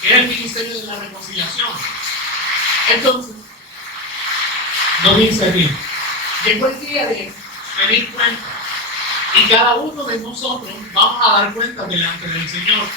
que es el ministerio de la reconciliación. Entonces, nos dice aquí, llegó el día de pedir cuenta, y cada uno de nosotros vamos a dar cuenta delante del Señor.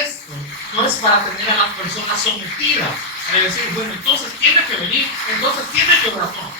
Esto no es para tener a las personas sometidas, es decir, bueno, entonces tiene que venir, entonces tiene que orar. No.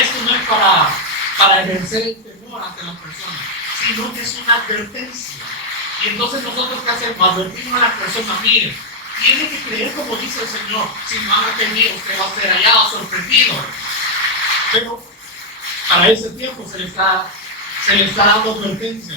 Esto no es para ejercer el temor ante las personas, sino que es una advertencia. Y entonces nosotros, ¿qué hacemos? Advertimos a las personas: miren, tiene que creer como dice el Señor. Si no han entendido, usted va a ser hallado, sorprendido. Pero para ese tiempo se le está dando advertencia,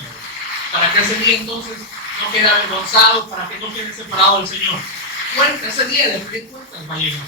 para que ese día entonces no quede avergonzado, para que no quede separado del Señor. Cuenta, ese día de pedir cuentas va a llegar.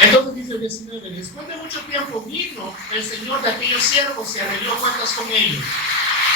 Entonces dice el 19, después de mucho tiempo vino el Señor de aquellos siervos y arregló cuentas con ellos.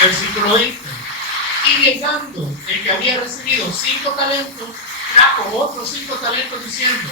Versículo 20. Y llegando el que había recibido 5 talentos, trajo otros 5 talentos diciendo: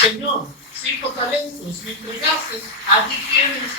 Señor, 5 talentos me entregaste, allí tienes,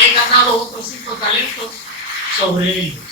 he ganado otros 5 talentos sobre ellos.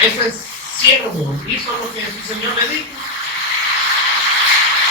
Este siervo hizo lo que su Señor le dijo,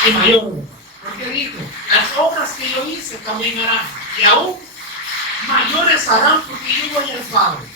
y mayor, porque dijo: las obras que yo hice también harán, y aún mayores harán, porque yo voy al Padre.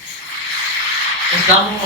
Estamos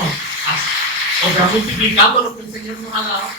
multiplicando lo que el Señor nos ha dado,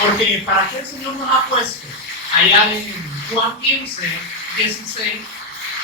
porque ¿para qué el Señor nos ha puesto? Allá en Juan 15, 16,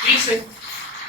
dice: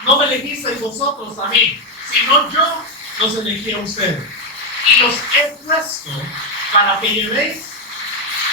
no me elegisteis vosotros a mí, sino yo los elegí a ustedes, y los he puesto para que llevéis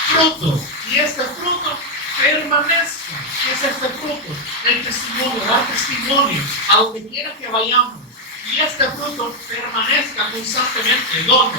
fruto, y este fruto permanezca. ¿Qué es este fruto? El testimonio, dar testimonio a donde quiera que vayamos, y este fruto permanezca constantemente, ¿dónde?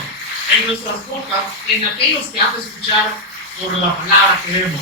En nuestras bocas y en aquellos que han de escuchar por la palabra que vemos.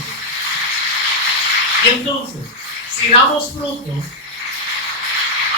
Y entonces, si damos fruto,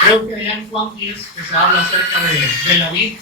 creo que allá en Juan 10 que se habla acerca de la vid,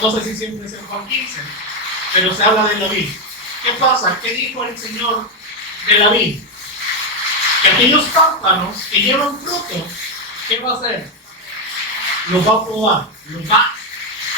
no sé si siempre es en Juan 15, pero se habla de la vid. ¿Qué pasa? ¿Qué dijo el Señor de la vid? Que aquellos pámpanos que llevan fruto, ¿qué va a hacer? Los va a podar, los va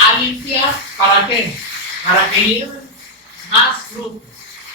a limpiar. ¿Para qué? Para que lleven más fruto.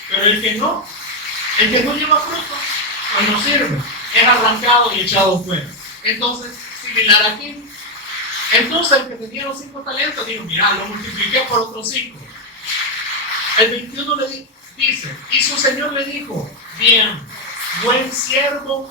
Pero el que no lleva fruto, pues no sirve, es arrancado y echado fuera. Entonces, similar aquí. Entonces el que tenía los 5 talentos dijo: mira, lo multipliqué por otros 5. El 21 le dice: y su Señor le dijo: bien, buen siervo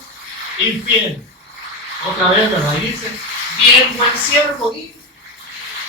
y fiel. Otra vez, ¿verdad? Y dice: bien, buen siervo y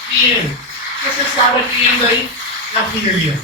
fiel. ¿Qué se está refiriendo ahí? La fidelidad.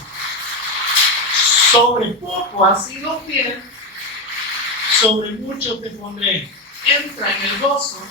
Sobre poco has sido fiel, sobre mucho te pondré. Entra en el gozo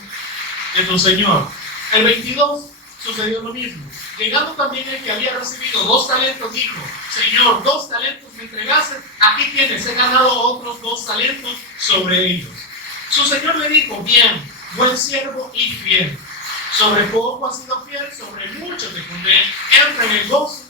de tu Señor. El 22, sucedió lo mismo. Llegando también el que había recibido 2 talentos, dijo: Señor, 2 talentos me entregaste, aquí tienes, he ganado otros 2 talentos sobre ellos. Su señor le dijo: bien, buen siervo y fiel. Sobre poco has sido fiel, sobre mucho te pondré, entra en el gozo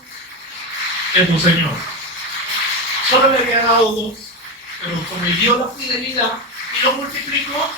de tu señor. Solo le había dado 2, pero como le dio la fidelidad y lo multiplicó,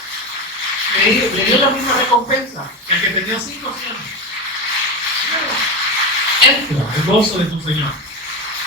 le dio la misma recompensa que al que tenía 5 siervos. Entra el gozo de tu señor.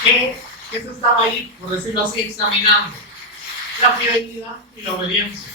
¿Qué se estaba ahí, por decirlo así, examinando? La fidelidad y la obediencia.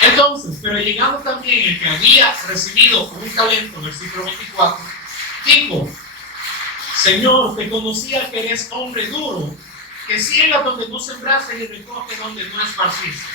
Entonces, pero llegando también el que había recibido un talento, versículo 24, dijo: Señor, te conocía que eres hombre duro, que ciega donde no sembraste y recoge donde no esparciste.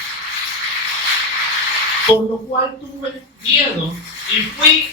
Por lo cual tuve miedo y fui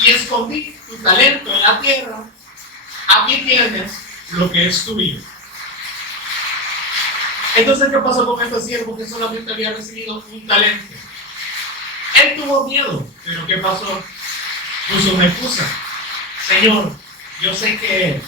y escondí tu talento en la tierra. Aquí tienes lo que es tuyo. Entonces, ¿qué pasó con este siervo que solamente había recibido un talento? Él tuvo miedo, pero ¿qué pasó? Puso una excusa. Señor, yo sé que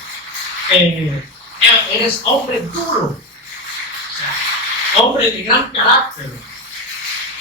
eres hombre duro, o sea, hombre de gran carácter,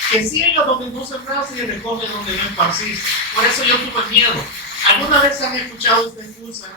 que ciega donde no sembraste y recoge donde no esparciste. Por eso yo tuve miedo. ¿Alguna vez han escuchado esta excusa?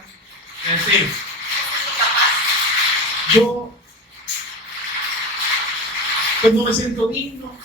Es decir, yo pues no me siento digno.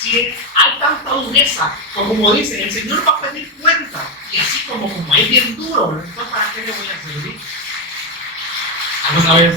Si hay tanta dureza, como dicen, el Señor va a pedir cuenta, y así como es bien duro, entonces ¿para qué le voy a servir? Alguna vez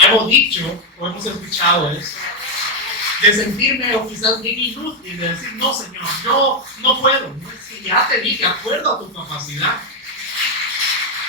hemos dicho o hemos escuchado eso, de sentirme o quizás bien inútil, de decir: no, Señor, yo no puedo. No, es que ya te di, de acuerdo a tu capacidad.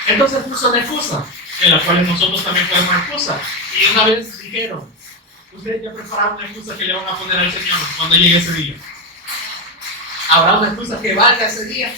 Entonces puso una excusa, en la cual nosotros también podemos excusar. Y una vez dijeron: ustedes ya prepararon una excusa que le van a poner al Señor cuando llegue ese día. ¿Habrá una excusa que valga ese día?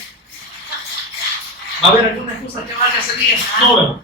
¿Va a haber alguna excusa que valga ese día? No, ¿verdad?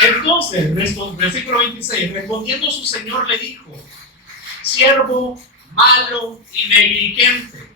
Entonces, versículo 26, respondiendo su Señor le dijo: siervo malo y negligente.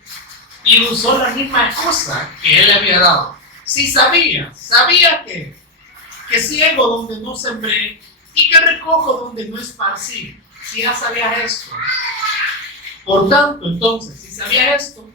Y usó la misma excusa que él le había dado. Si sabía que ciego donde no sembré y que recojo donde no esparcí. Si ya sabías esto. Por tanto, entonces, si sabías esto,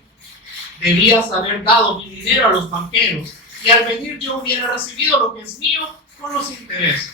debías haber dado mi dinero a los banqueros, y al venir yo hubiera recibido lo que es mío con los intereses.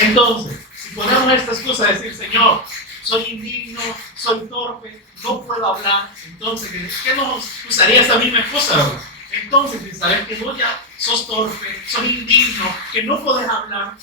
Entonces, si ponemos esta excusa de decir: Señor, soy indigno, soy torpe, no puedo hablar, entonces, ¿qué nos usaría esa misma excusa, verdad? Entonces, si sabes que vos ya sos torpe, sos indigno, que no podés hablar,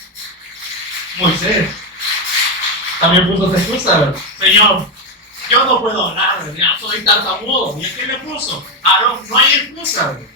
Moisés también puso esa excusa, ¿verdad? Señor, yo no puedo hablar, ya soy tartamudo. ¿Y a quién le puso? Aarón. No hay excusa, ¿verdad?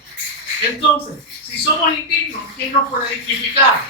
Entonces, si somos indignos, ¿quién nos puede dignificar?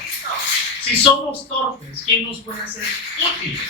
Si somos torpes, ¿quién nos puede ser útil?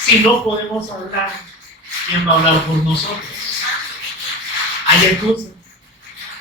Si no podemos hablar, ¿quién va a hablar por nosotros? Hay excusa.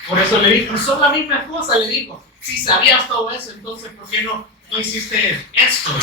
Por eso le dijo, son la misma excusa, le dijo: si sabías todo eso, entonces ¿por qué no hiciste esto?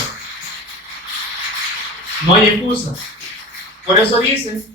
No hay excusa. Por eso dice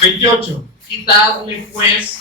28, quitadle pues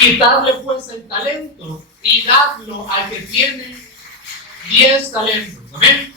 el talento y dadlo al que tiene 10 talentos. ¿Amén?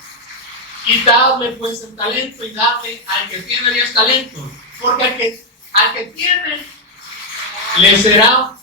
Quitadle pues el talento y dadle al que tiene 10 talentos, porque al que tiene le será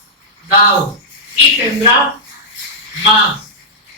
dado y tendrá más,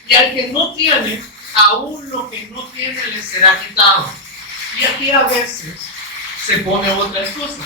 y al que no tiene, aún lo que no tiene le será quitado. Y aquí a veces se pone otra excusa,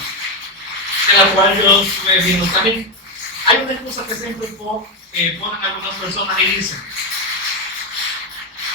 de la cual yo estuve viendo también. Hay una excusa que siempre ponen algunas personas y dicen: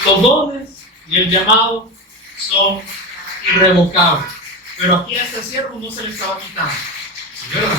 los dones y el llamado son irrevocables, pero aquí a este siervo no se le estaba quitando, ¿verdad?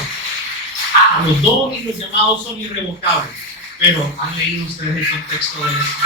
Los dones y los llamados son irrevocables, pero ¿han leído ustedes el contexto de eso?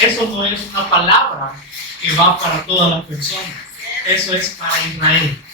Eso no es una palabra que va para todas las personas, eso es para Israel.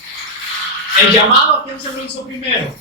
El llamado, ¿a quién se lo hizo primero?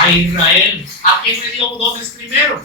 A Israel. ¿A quién le dio dones primero?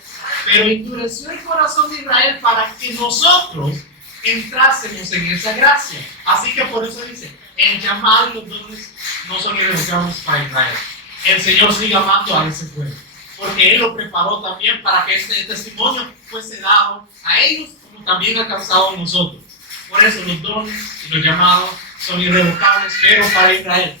Pero endureció el corazón de Israel para que nosotros entrásemos en esa gracia. Así que por eso dice: el llamado y los dones no son irrevocables para Israel. El Señor sigue amando a ese pueblo, porque Él lo preparó también para que este testimonio fuese dado a ellos como también alcanzado a nosotros. Por eso los dones y los llamados son irrevocables, pero para Israel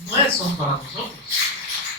no son para nosotros.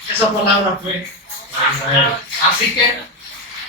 Esa palabra fue para Israel. Así que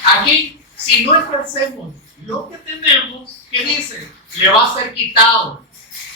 aquí, si no ejercemos lo que tenemos, ¿qué dice? Le va a ser quitado.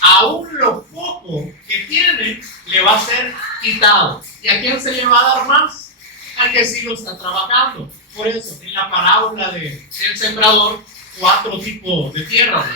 Aún lo poco que tiene, le va a ser quitado. ¿Y a quién se le va a dar más? Al que sí lo está trabajando. Por eso, en la parábola del sembrador, 4 tipos de tierra.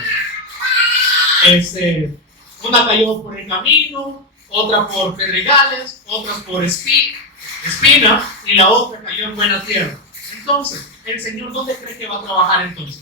Una cayó por el camino, otra por pedregales, otras por espina, y la otra cayó en buena tierra. Entonces, ¿el Señor dónde cree que va a trabajar entonces?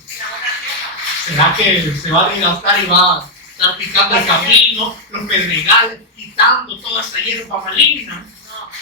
¿Será que se va a desgastar y va a estar picando el camino, los pedregales, quitando toda esta hierba maligna?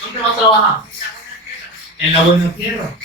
¿Dónde va a trabajar? En la buena tierra.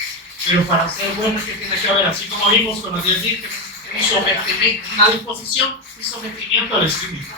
Pero para ser buena, ¿qué tiene que haber? Así como vimos con las 10 vírgenes, un sometimiento, una disposición y sometimiento al Espíritu.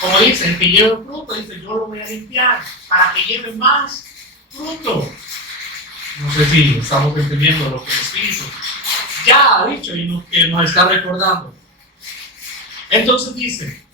Como dice, el que lleve fruto, dice, yo lo voy a limpiar para que lleve más fruto. No sé si estamos entendiendo lo que el Espíritu ya ha dicho y que nos está recordando. Entonces dice,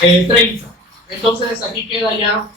el 30. Entonces aquí queda ya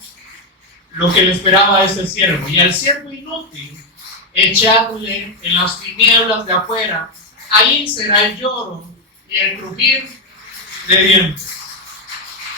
lo que le esperaba a ese siervo. Y al siervo inútil, echarle en las tinieblas de afuera, ahí será el lloro y el crujir de dientes.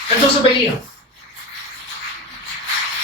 Entonces veía,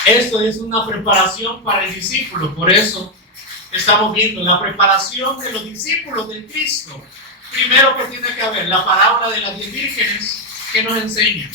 esto es una preparación para el discípulo. Por eso estamos viendo la preparación de los discípulos de Cristo. Primero que tiene que haber la parábola de las 10 vírgenes que nos enseña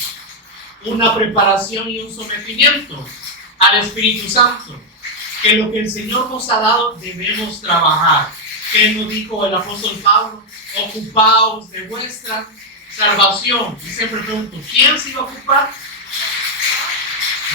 una preparación y un sometimiento al Espíritu Santo, que lo que el Señor nos ha dado debemos trabajar. Que nos dijo el apóstol Pablo: ocupaos de vuestra salvación. Y siempre pregunto, ¿quién se iba a ocupar?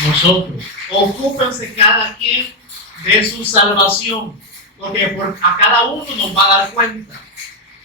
Nosotros. Ocúpense cada quien de su salvación, porque a cada uno nos va a dar cuenta.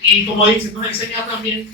Y como dice, nos enseña también,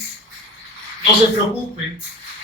no se preocupen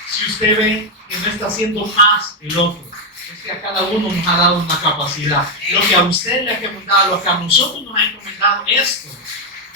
si usted ve que no está haciendo más el otro. Es que a cada uno nos ha dado una capacidad. Lo que a usted le ha encomendado, lo que a nosotros nos ha encomendado, esto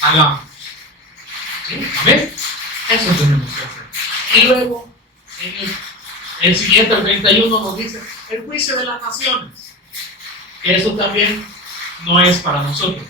hagamos. ¿Sí? ¿Amén? Eso tenemos que hacer. Y luego, en el siguiente, el 31, nos dice el juicio de las naciones. Eso también no es para nosotros.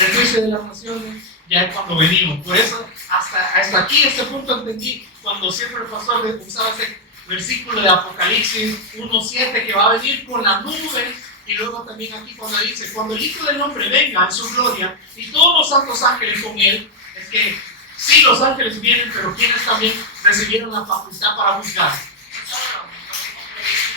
El juicio de las naciones ya es cuando venimos. Por eso, hasta aquí, este punto entendí, cuando siempre el pastor usaba ese versículo de Apocalipsis 1:7, que va a venir con la nube. Y luego también aquí cuando dice, cuando el Hijo del Hombre venga en su gloria y todos los santos ángeles con él, es que sí, los ángeles vienen, pero quienes también recibieron la facultad para juzgar.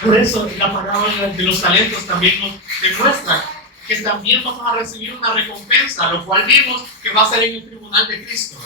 Por eso la parábola de los talentos también nos demuestra que también vamos a recibir una recompensa, lo cual vimos que va a ser en el tribunal de Cristo.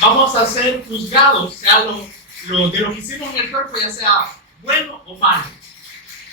Vamos a ser juzgados, sea de lo que hicimos en el cuerpo, ya sea bueno o malo,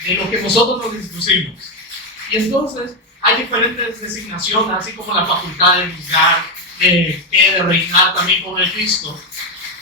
de lo que nosotros nos dispusimos. Y entonces hay diferentes designaciones, así como la facultad de juzgar, de reinar también con el Cristo.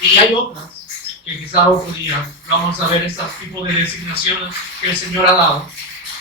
Y hay otras que quizá otro día vamos a ver estos tipos de designaciones que el Señor ha dado.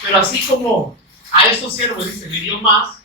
Pero así como a estos siervos dice, le dio más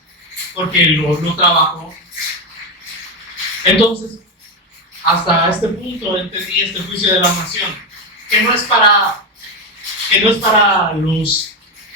porque lo trabajó. Entonces, hasta este punto entendí este juicio de la nación, que no es para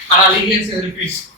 la iglesia de Cristo,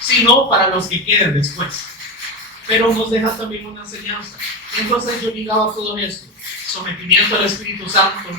sino para los que queden después. Pero nos deja también una enseñanza. Entonces yo ligaba todo esto: sometimiento al Espíritu Santo,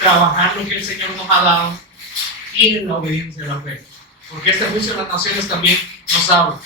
trabajar lo que el Señor nos ha dado y en la obediencia a la fe. Porque este juicio de las naciones también nos habla.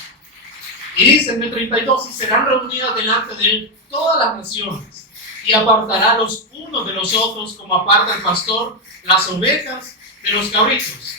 Y dice en el 32, y serán reunidas delante de él todas las naciones, y apartará los unos de los otros, como aparta el pastor las ovejas de los cabritos.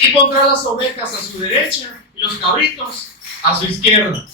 Y pondrá las ovejas a su derecha y los cabritos a su izquierda.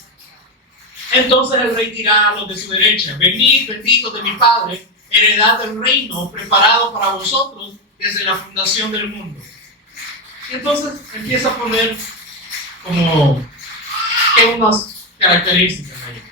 Entonces el rey dirá a los de su derecha: venid, benditos de mi Padre, heredad del reino preparado para vosotros desde la fundación del mundo. Y entonces empieza a poner como que unas características ahí.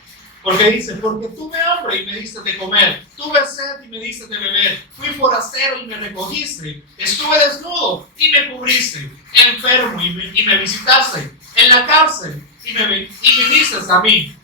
Porque dice: porque tú me amas. hambre y me diste de comer, tuve sed y me diste de beber, fui forastero y me recogiste, estuve desnudo y me cubriste, enfermo y me visitaste, en la cárcel y viniste a mí.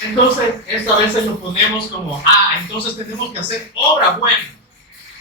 Entonces, esta vez lo ponemos como, entonces tenemos que hacer obra buena.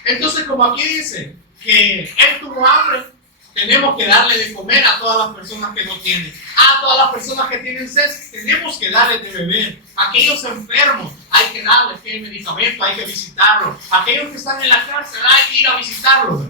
Entonces, como aquí dice que él tuvo hambre, tenemos que darle de comer a todas las personas que no tienen. A todas las personas que tienen sed, tenemos que darle de beber. A aquellos enfermos, hay que darles el medicamento, hay que visitarlos. A aquellos que están en la cárcel, hay que ir a visitarlos.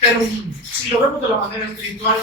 Pero si lo vemos de la manera espiritual,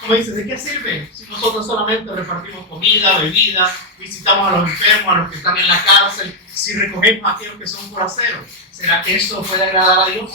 como dice, ¿de qué sirve si nosotros solamente repartimos comida, bebida, visitamos a los enfermos, a los que están en la cárcel, si recogemos a aquellos que son forasteros? ¿Será que esto puede agradar a Dios?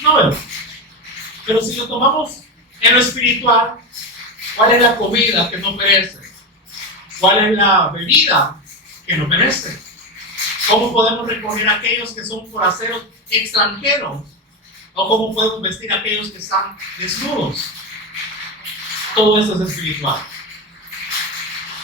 No, ¿verdad? Pero si lo tomamos en lo espiritual, ¿cuál es la comida que no perece? ¿Cuál es la bebida que no perece? ¿Cómo podemos recoger a aquellos que son forasteros extranjeros? ¿O cómo podemos vestir a aquellos que están desnudos? Todo eso es espiritual.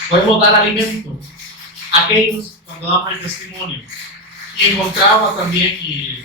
Podemos dar alimento a aquellos cuando damos el testimonio. Y encontraba también, y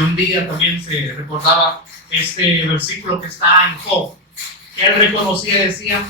un día también se recordaba este versículo que está en Job, que él reconocía y decía,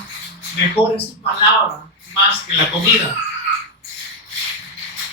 mejor es tu palabra más que la comida.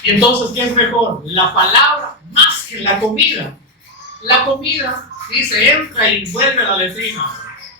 Y entonces, ¿qué es mejor? La palabra más que la comida. La comida, dice, entra y vuelve a la letrina,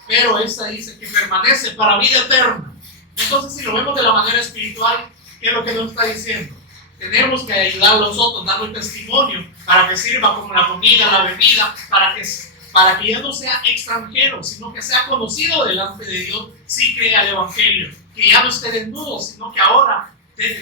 pero esta dice que permanece para vida eterna. Entonces, si lo vemos de la manera espiritual, ¿qué es lo que nos está diciendo? Tenemos que ayudar a los otros, dando el testimonio para que sirva como la comida, la bebida, para que ya no sea extranjero, sino que sea conocido delante de Dios si crea el Evangelio. Que ya no esté desnudo, sino que ahora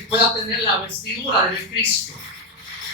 pueda tener la vestidura del Cristo.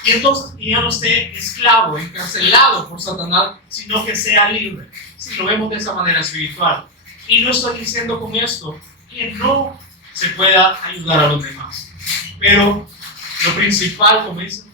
Y entonces que ya no esté esclavo, encarcelado por Satanás, sino que sea libre. Si lo vemos de esa manera espiritual. Y no estoy diciendo con esto que no se pueda ayudar a los demás. Pero lo principal, como dicen,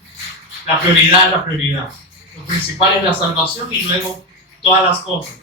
la prioridad es la prioridad. Lo principal es la salvación y luego todas las cosas.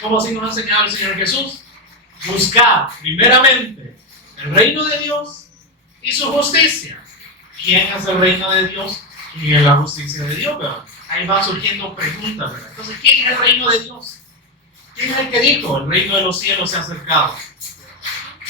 Como así nos ha enseñado el Señor Jesús. Buscar primeramente el reino de Dios y su justicia. ¿Quién es el reino de Dios? ¿Quién es la justicia de Dios? ¿Verdad? Ahí van surgiendo preguntas, ¿verdad? Entonces, ¿quién es el reino de Dios? ¿Quién es el que dijo? El reino de los cielos se ha acercado.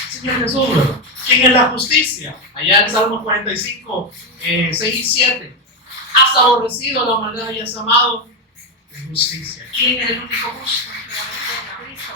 Señor Jesús, ¿verdad? ¿Quién es la justicia? Allá en Salmo 45, 6 y 7. Has aborrecido la maldad y has amado la justicia. ¿Quién es el único justo?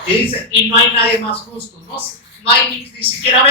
Y dice, y no hay nadie más justo. No hay ni siquiera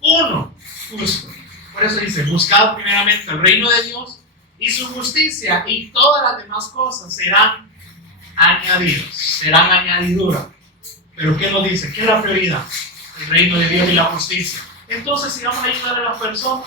uno justo. Por eso dice, buscad primeramente el reino de Dios y su justicia, y todas las demás cosas serán añadidas, serán añadidura. Pero ¿qué nos dice? ¿Qué es la prioridad? El reino de Dios y la justicia. Entonces, si vamos a ayudar a las personas,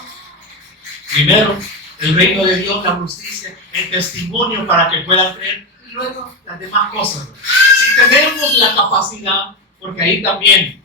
primero, el reino de Dios, la justicia, el testimonio para que puedan creer, y luego las demás cosas. Si tenemos la capacidad, porque ahí también,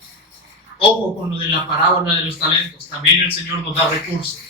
ojo con lo de la parábola de los talentos, también el Señor nos da recursos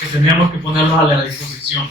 que tenemos que ponerlos a la disposición.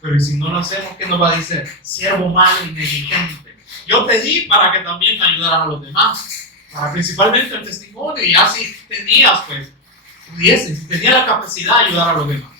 Pero si no lo hacemos, ¿qué nos va a decir? Siervo malo y negligente. Yo pedí para que también ayudaras a los demás, para principalmente el testimonio, y así tenías, pues, pudiese, si tenía la capacidad de ayudar a los demás.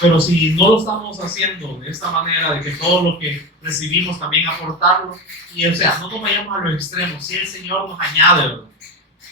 Pero si no lo estamos haciendo de esta manera, de que todo lo que recibimos también aportarlo, y o sea, no nos vayamos a los extremos, si el Señor nos añade, ¿verdad?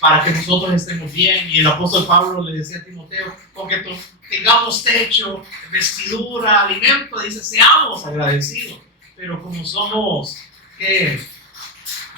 Para que nosotros estemos bien, y el apóstol Pablo le decía a Timoteo, con que tengamos techo, vestidura, alimento, dice, seamos agradecidos, pero como somos, ¿qué?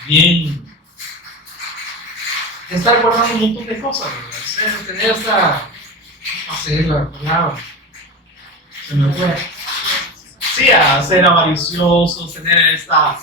Bien, estar guardando un montón de cosas, ¿verdad? Tener esta, no sé la palabra, se me fue. Sí, a ser avariciosos, tener esta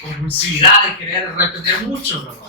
compulsividad de querer retener mucho, ¿verdad?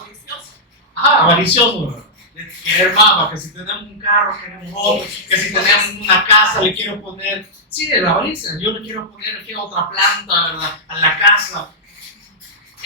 Avaricioso, ¿verdad? De querer más, que si tenemos un carro, queremos otro, que si tenemos una casa, le quiero poner, sí, de la avaricia, yo le quiero poner otra planta, ¿verdad? A la casa.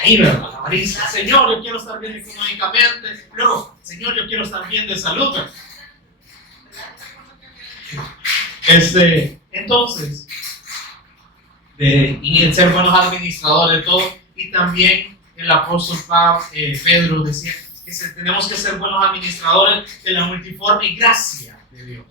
Ahí, ¿verdad? La avaricia. Señor, yo quiero estar bien económicamente. Luego, Señor, yo quiero estar bien de salud, ¿verdad? Entonces, y el ser buenos administradores de todo, y también el apóstol Pedro decía, tenemos que ser buenos administradores de la multiforme gracia de Dios.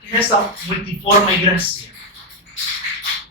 ¿Qué es esa multiforme gracia?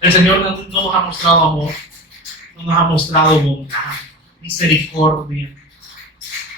El Señor no nos ha mostrado amor, no nos ha mostrado bondad, misericordia,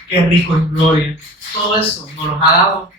qué rico en gloria. Todo eso nos lo ha dado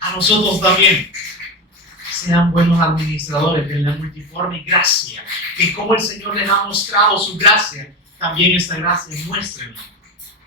a nosotros también. Sean buenos administradores de la multiforme gracia, que como el Señor les ha mostrado su gracia, también esta gracia muestren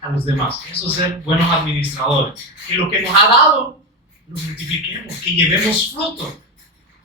a los demás. Eso es ser buenos administradores. Que lo que nos ha dado, lo multipliquemos, que llevemos fruto.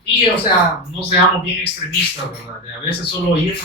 Y, o sea, no seamos bien extremistas, ¿verdad? A veces solo irnos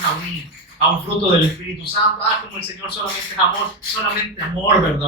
a un fruto del Espíritu Santo. Como el Señor solamente es amor, solamente amor, ¿verdad?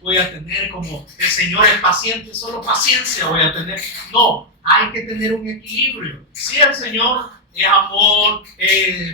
Voy a tener, como el Señor es paciente, solo paciencia voy a tener. No, hay que tener un equilibrio. Sí, el Señor es amor,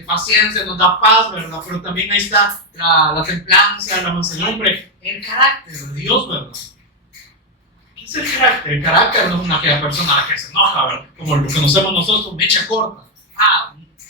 paciencia, nos da paz, ¿verdad? Pero también ahí está la templanza, la mansedumbre, el carácter de Dios, ¿verdad? ¿Qué es el carácter? El carácter no es aquella persona que se enoja, ¿verdad? Como lo que conocemos nosotros, mecha corta.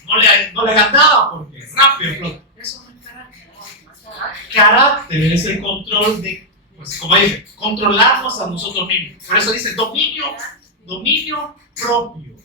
No le hagas nada porque es rápido. Pero eso no es carácter. Carácter es el control de, pues como dice, controlarnos a nosotros mismos. Por eso dice dominio propio,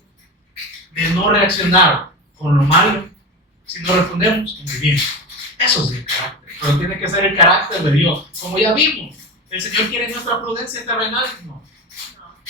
de no reaccionar con lo malo, sino respondemos con el bien. Eso es el carácter, pero tiene que ser el carácter de Dios. Como ya vimos, el Señor quiere nuestra prudencia terrenal, no.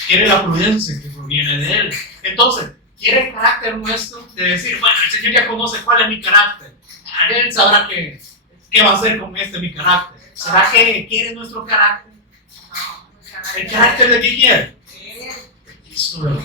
Quiere la prudencia que proviene de Él. Entonces, quiere el carácter nuestro de decir, bueno, el Señor ya conoce cuál es mi carácter. Él sabrá qué va a hacer con mi carácter. ¿Será que quiere nuestro carácter? ¿El carácter de qué quiere? Cristo, ¿verdad?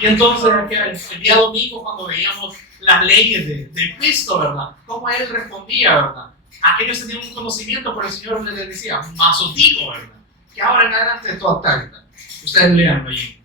Y entonces el día domingo, cuando veíamos las leyes de Cristo, ¿verdad? Cómo Él respondía, ¿verdad? Aquellos tenían un conocimiento, pero el Señor les decía, más os digo, ¿verdad? Que ahora en adelante de toda táctica. Ustedes leanlo allí,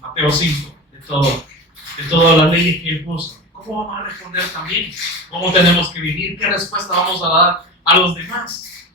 Mateo 5, de todas las leyes que Él puso. ¿Cómo vamos a responder también? ¿Cómo tenemos que vivir? ¿Qué respuesta vamos a dar a los demás?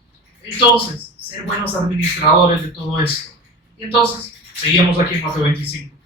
Entonces, ser buenos administradores de todo esto. Y entonces, seguimos aquí en Mateo 25.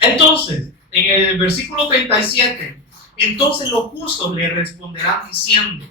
Entonces, en el versículo 37, entonces los justos le responderán diciendo,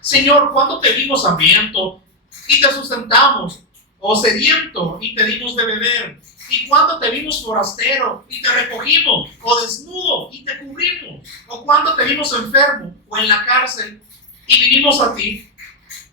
Señor, ¿cuándo te vimos hambriento y te sustentamos? ¿O sediento y te dimos de beber? ¿Y cuándo te vimos forastero y te recogimos? ¿O desnudo y te cubrimos? ¿O cuándo te vimos enfermo o en la cárcel y vinimos a ti?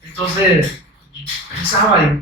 Entonces, pensaba,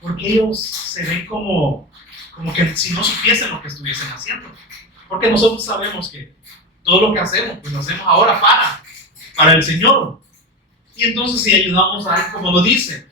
porque ellos se ven como que si no supiesen lo que estuviesen haciendo. Porque nosotros sabemos que todo lo que hacemos, pues lo hacemos ahora para el Señor. Y entonces si ayudamos a Él, como lo dice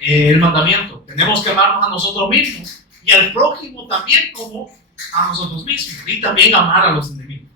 el mandamiento, tenemos que amarnos a nosotros mismos y al prójimo también como a nosotros mismos, y también amar a los enemigos.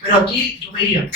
Pero aquí yo veía,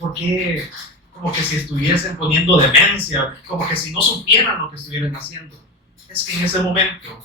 porque como que si estuviesen poniendo demencia, como que si no supieran lo que estuvieran haciendo. Es que en ese momento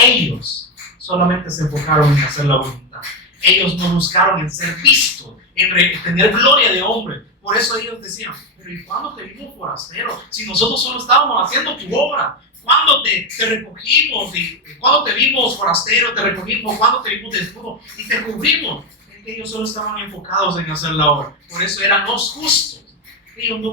ellos solamente se enfocaron en hacer la voluntad. Ellos no buscaron en ser vistos, en tener gloria de hombre. Por eso ellos decían, pero ¿y cuándo te vimos forastero? Si nosotros solo estábamos haciendo tu obra. ¿Cuándo te recogimos? ¿Y cuándo te vimos forastero? ¿Te recogimos? ¿Cuándo te vimos desnudo? Y te cubrimos. Es que ellos solo estaban enfocados en hacer la obra. Por eso eran los justos. Ellos no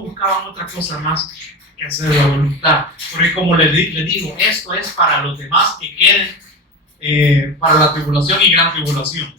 buscaban otra cosa más que hacer la voluntad. Porque como les digo, esto es para los demás que queden para la tribulación y gran tribulación.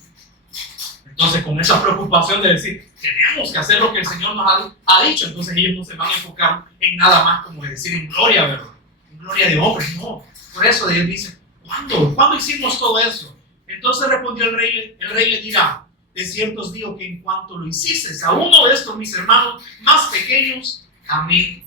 Entonces, con esa preocupación de decir, tenemos que hacer lo que el Señor nos ha dicho, entonces ellos no se van a enfocar en nada más como decir en gloria, ¿verdad? En gloria de hombres, no. Por eso Dios dice, ¿cuándo hicimos todo eso? Entonces respondió el rey le dirá, de cierto os digo que en cuanto lo hiciste a uno de estos mis hermanos más pequeños, a mí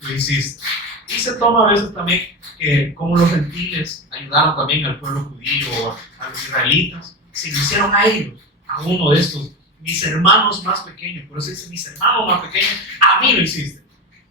lo hiciste. Y se toma a veces también que como los gentiles ayudaron también al pueblo judío o a los israelitas, se lo hicieron a ellos, a uno de estos mis hermanos más pequeños. Por eso dice mis hermanos más pequeños, a mí lo hiciste.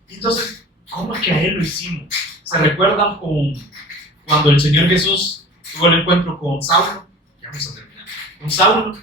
Y entonces, ¿cómo es que a él lo hicimos? ¿Se recuerdan cuando el Señor Jesús tuvo el encuentro con Saulo? Ya vamos a terminar. Con Saulo,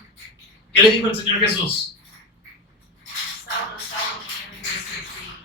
¿qué le dijo el Señor Jesús? Saulo,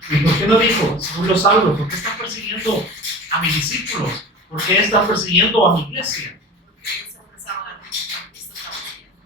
¿Y por qué no dijo, Saulo, por qué estás persiguiendo a mis discípulos? ¿Por qué estás persiguiendo a mi iglesia?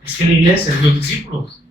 Es que la iglesia, los discípulos,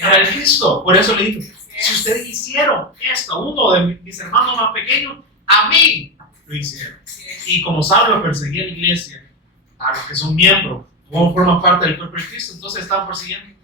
era el Cristo. Por eso le dijo, si ustedes hicieron esto a uno de mis hermanos más pequeños, A mí lo hicieron. Y como Saulo perseguía a la iglesia, a los que son miembros, o forman parte del cuerpo de Cristo, entonces estaban persiguiendo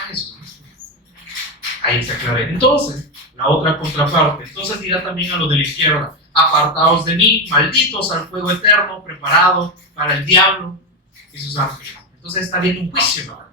a Jesús. Ahí se aclaré. Entonces, la otra contraparte. Entonces dirá también a los de la izquierda: apartaos de mí, malditos al fuego eterno, preparado para el diablo y sus ángeles. Entonces está bien un juicio, ¿verdad?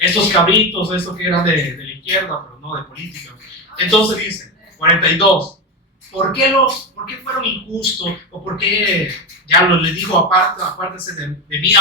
Estos cabritos, estos que eran de la izquierda, pero no de política. Entonces dice, 42. ¿Por qué fueron injustos? ¿O por qué, ya les dijo, apártense de mí,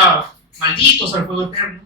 malditos al fuego eterno?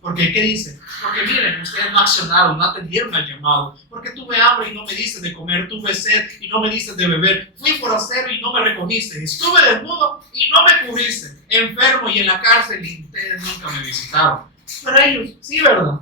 Porque, ¿qué dice? Porque miren, ustedes no accionaron, no atendieron al llamado. Porque tuve hambre y no me diste de comer, tuve sed y no me diste de beber, fui forastero y no me recogiste, estuve desnudo y no me cubriste, enfermo y en la cárcel y ustedes nunca me visitaron. Pero ellos, sí, ¿verdad?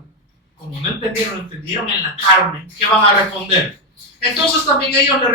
Como no entendieron en la carne, ¿qué van a responder? Entonces también ellos le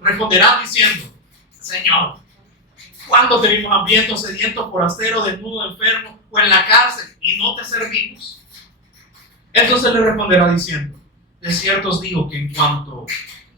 responderán diciendo: Señor, ¿cuándo te vimos hambriento, sediento, forastero, desnudo, enfermo o en la cárcel y no te servimos? Entonces le responderá diciendo: de cierto os digo que en cuanto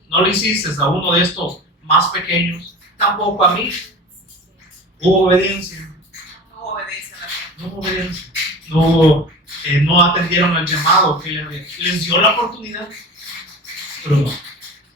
no lo hiciste a uno de estos más pequeños, tampoco a mí. Hubo obediencia. No atendieron al llamado que les dio la oportunidad. Pero no.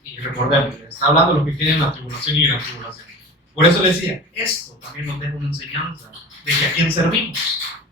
Y recordemos, está hablando de lo que queda en la tribulación y gran tribulación. Por eso le decía, esto también nos deja una enseñanza de que a quién servimos.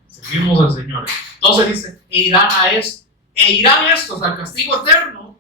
Servimos al Señor. Entonces dice, irán estos al castigo eterno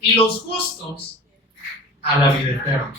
y los justos a la vida eterna.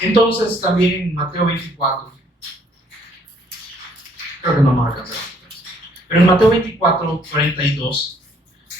Entonces también en Mateo 24, creo que no vamos a alcanzar, pero en Mateo 24, 42,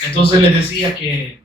entonces les decía que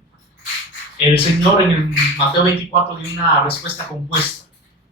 el Señor en el Mateo 24 dio una respuesta compuesta,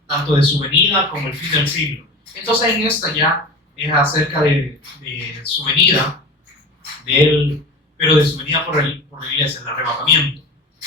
tanto de su venida como el fin del siglo. Entonces en esta ya es acerca de su venida, de él, pero de su venida por la iglesia, el arrebatamiento.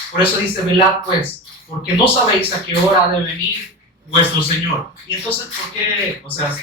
Por eso dice, velad pues, porque no sabéis a qué hora ha de venir vuestro Señor. Y entonces, ¿por qué? O sea,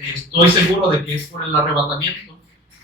estoy seguro de que es por el arrebatamiento,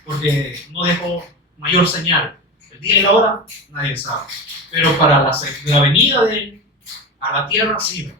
porque no dejó mayor señal. El día y la hora, nadie sabe. Pero para la venida de él a la tierra, sí,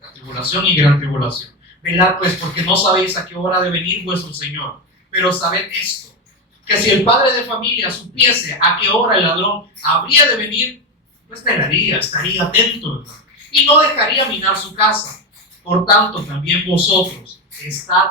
la tribulación y gran tribulación. Velad pues, porque no sabéis a qué hora ha de venir vuestro Señor. Pero sabed esto, que si el padre de familia supiese a qué hora el ladrón habría de venir, pues estaría atento, ¿verdad? Y no dejaría minar su casa. Por tanto, también vosotros estad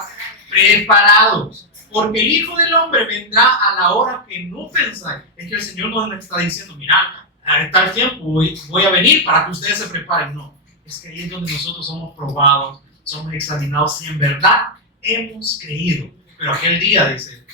preparados, porque el Hijo del Hombre vendrá a la hora que no pensáis. Es que el Señor no le está diciendo, mirad, a tal tiempo voy a venir para que ustedes se preparen. No, es que ahí es donde nosotros somos probados, somos examinados si en verdad hemos creído. Pero aquel día, dice,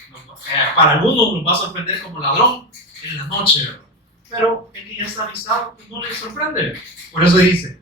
para algunos nos va a sorprender como ladrón en la noche, ¿verdad? Pero el que ya está avisado, pues no le sorprende. Por eso dice,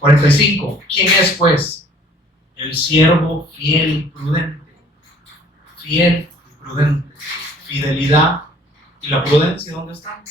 45. ¿Quién es pues? El siervo fiel y prudente. Fiel y prudente. Fidelidad y la prudencia, ¿dónde está?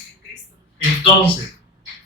Entonces,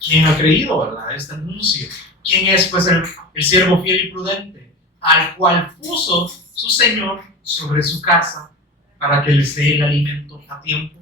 ¿quién ha creído, verdad, este anuncio? ¿Quién es pues el siervo fiel y prudente? Al cual puso su Señor sobre su casa para que les dé el alimento a tiempo.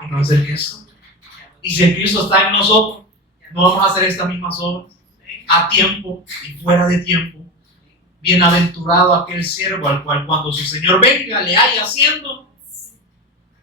Y no es el Cristo. Y si el Cristo está en nosotros, no vamos a hacer estas mismas obras a tiempo y fuera de tiempo. Bienaventurado aquel siervo al cual cuando su Señor venga le haya haciendo.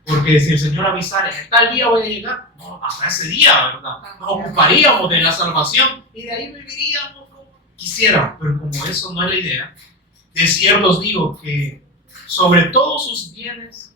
Porque si el Señor avisara, en tal día voy a llegar, no, hasta ese día, ¿verdad? Nos ocuparíamos de la salvación y de ahí viviríamos como quisiéramos. Pero como eso no es la idea, de cierto os digo que sobre todos sus bienes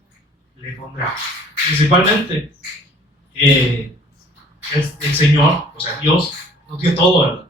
le pondrá. Principalmente, el Señor, o sea, Dios nos dio todo, ¿verdad?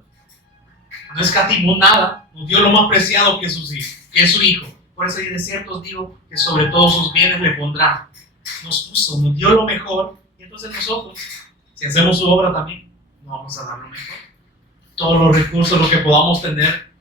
No escatimó nada, nos dio lo más preciado que es su Hijo. Por eso de cierto os digo que sobre todos sus bienes le pondrá. Nos dio lo mejor, y entonces nosotros, si hacemos su obra también, no vamos a dar lo mejor. Todos los recursos, lo que podamos tener,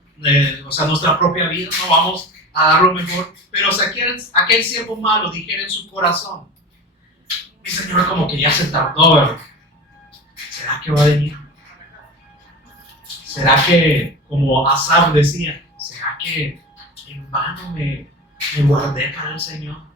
o sea, nuestra propia vida, no vamos a dar lo mejor. Pero si aquel siervo malo dijera en su corazón, mi Señor como que ya se tardó, ¿verdad? ¿Será que va a venir? ¿Será que, como Asaf decía, será que en vano me guardé para el Señor?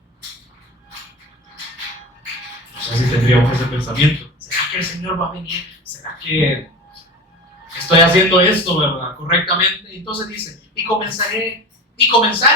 No sé si tendríamos ese pensamiento. ¿Será que el Señor va a venir? ¿será que estoy haciendo esto, verdad, correctamente? Entonces dice, y comenzaré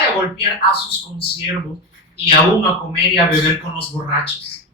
a golpear a sus consiervos y aún a comer y a beber con los borrachos.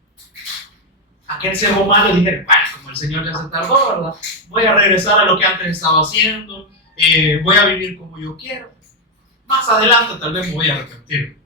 Aquel siervo malo dije, bueno, como el Señor ya se tardó, ¿verdad? Voy a regresar a lo que antes estaba haciendo, voy a vivir como yo quiero. Más adelante tal vez me voy a arrepentir.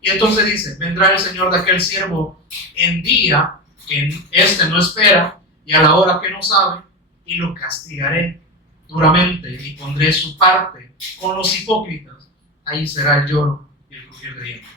Y entonces dice, vendrá el Señor de aquel siervo en día que éste no espera y a la hora que no sabe, y lo castigaré duramente y pondré su parte con los hipócritas. Ahí será el lloro y el crujir de dientes.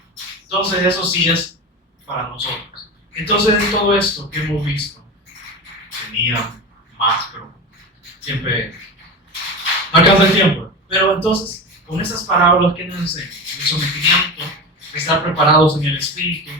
Entonces eso sí es para nosotros. Entonces en todo esto que hemos visto, tenía más, pero siempre no alcanza el tiempo. Pero entonces, con esas parábolas que nos enseñan, el sometimiento, estar preparados en el Espíritu,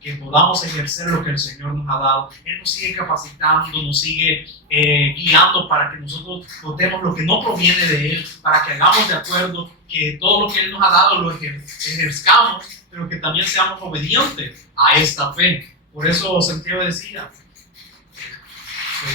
que podamos ejercer lo que el Señor nos ha dado. Él nos sigue capacitando, nos sigue guiando para que nosotros votemos lo que no proviene de Él, para que hagamos de acuerdo, que todo lo que Él nos ha dado lo ejerzcamos, pero que también seamos obedientes a esta fe. Por eso Santiago decía,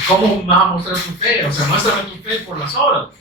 ¿cómo vas a mostrar tu fe? O sea, muéstrame tu fe por las obras.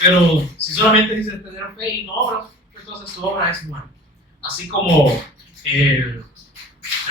Pero si solamente dices tener fe y no obras, entonces tu obra es muerta. Así como el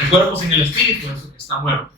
cuerpo sin el espíritu está muerto.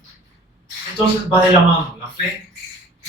Entonces va de la mano la fe.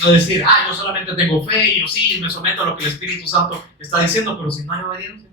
No decir, yo solamente tengo fe y yo sí me someto a lo que el Espíritu Santo está diciendo, pero si no hay obediencia,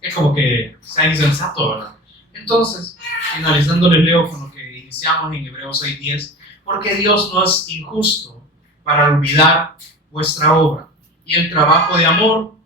es como que sea insensato, ¿verdad? Entonces, finalizando, les leo con lo que iniciamos en Hebreos 6:10, porque Dios no es injusto para olvidar vuestra obra y el trabajo de amor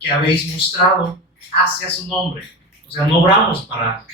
que habéis mostrado hacia su nombre. O sea, no obramos para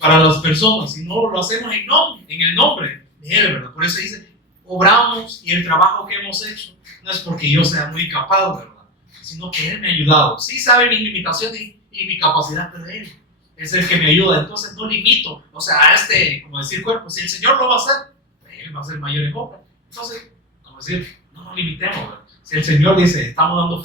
las personas, sino lo hacemos en el nombre de Él, ¿verdad? Por eso dice, obramos, y el trabajo que hemos hecho no es porque yo sea muy capaz, ¿verdad? Sino que Él me ha ayudado. Sí sabe mis limitaciones y mi capacidad, pero Él es el que me ayuda. Entonces no limito, o sea, a como decir cuerpo, si el Señor lo va a hacer, Él va a hacer mayor en obra. Entonces, como decir, no nos limitemos, ¿verdad? Si el Señor dice, estamos dando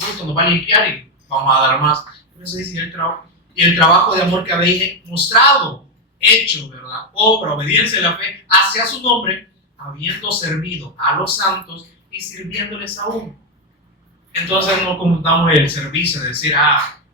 fruto, nos va a limpiar y vamos a dar más. Por eso dice el trabajo de amor que habéis mostrado, hecho, ¿verdad? Obra, obediencia de la fe hacia su nombre, habiendo servido a los santos y sirviéndoles aún. Entonces no contamos el servicio de decir,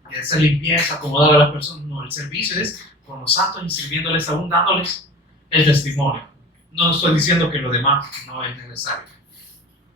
que esa limpieza, acomodar a las personas. No, el servicio es con los santos y sirviéndoles aún, dándoles el testimonio. No estoy diciendo que lo demás no es necesario.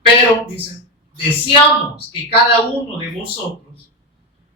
Pero, dice, deseamos que cada uno de vosotros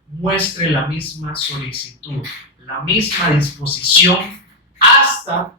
muestre la misma solicitud, la misma disposición hasta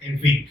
el fin.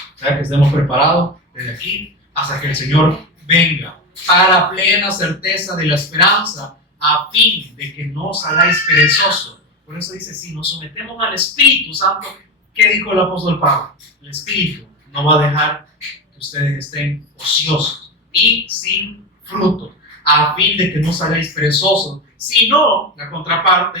O sea, que estemos preparados desde aquí hasta que el Señor venga, para plena certeza de la esperanza, a fin de que no os hagáis perezosos. Por eso dice, si nos sometemos al Espíritu Santo, ¿qué dijo el apóstol Pablo? El Espíritu no va a dejar que ustedes estén ociosos y sin fruto, a fin de que no os hagáis perezosos, sino, la contraparte,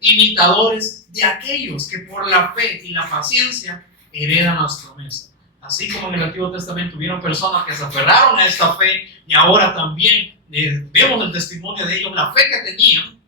imitadores de aquellos que por la fe y la paciencia heredan las promesas. Así como en el Antiguo Testamento hubieron personas que se aferraron a esta fe y ahora también vemos el testimonio de ellos, la fe que tenían,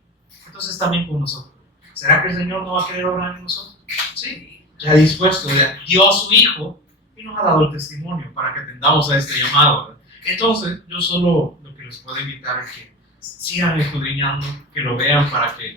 entonces también con nosotros. ¿Será que el Señor no va a querer obrar en nosotros? Sí, ya dispuesto, ya dio a su Hijo y nos ha dado el testimonio para que atendamos a este llamado, ¿verdad? Entonces, yo solo lo que les puedo invitar es que sigan escudriñando, que lo vean para que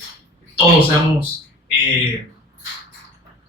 todos seamos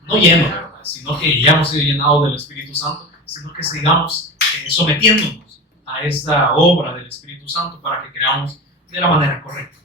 no llenos, ¿verdad? Sino que ya hemos sido llenados del Espíritu Santo, sino que sigamos sometiéndonos a esta obra del Espíritu Santo para que creamos de la manera correcta.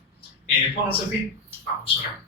Pónganse en pie, vamos a orar.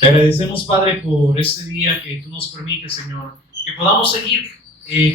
Te agradecemos, Padre, por este día que tú nos permites, Señor, que podamos seguir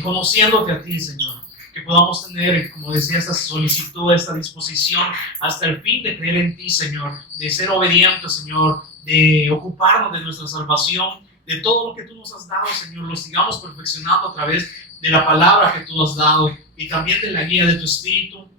conociéndote a ti, Señor, que podamos tener, como decía, esta solicitud, esta disposición hasta el fin de creer en ti, Señor, de ser obedientes, Señor, de ocuparnos de nuestra salvación, de todo lo que tú nos has dado, Señor, lo sigamos perfeccionando a través de la palabra que tú has dado y también de la guía de tu Espíritu,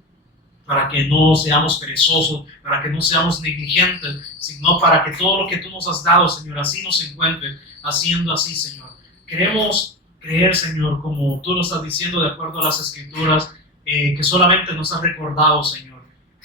para que no seamos perezosos, para que no seamos negligentes, sino para que todo lo que tú nos has dado, Señor, así nos encuentre, haciendo así, Señor. Queremos creer, Señor, como tú lo estás diciendo de acuerdo a las Escrituras, que solamente nos has recordado, Señor.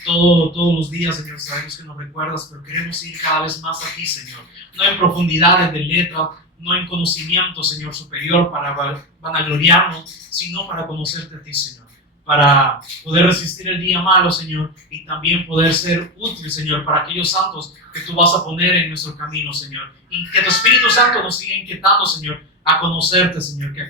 Todos los días, Señor, sabemos que nos recuerdas, pero queremos ir cada vez más a ti, Señor. No en profundidades de letra, no en conocimiento, Señor, superior para vanagloriarnos, sino para conocerte a ti, Señor, para poder resistir el día malo, Señor, y también poder ser útil, Señor, para aquellos santos que tú vas a poner en nuestro camino, Señor, y que tu Espíritu Santo nos siga inquietando, Señor, a conocerte, Señor, que a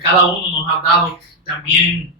cada uno nos ha dado también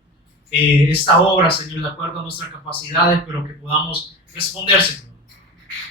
esta obra, Señor, de acuerdo a nuestras capacidades, pero que podamos responder, Señor,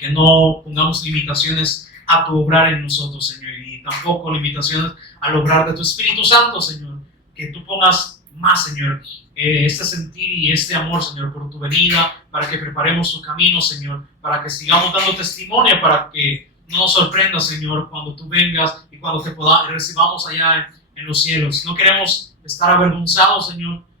que no pongamos limitaciones a tu obrar en nosotros, Señor, y tampoco limitaciones al obrar de tu Espíritu Santo, Señor, que tú pongas más, Señor, este sentir y este amor, Señor, por tu venida, para que preparemos tu camino, Señor, para que sigamos dando testimonio, para que no nos sorprenda, Señor, cuando tú vengas y cuando te recibamos allá en los cielos. No queremos estar avergonzados, Señor,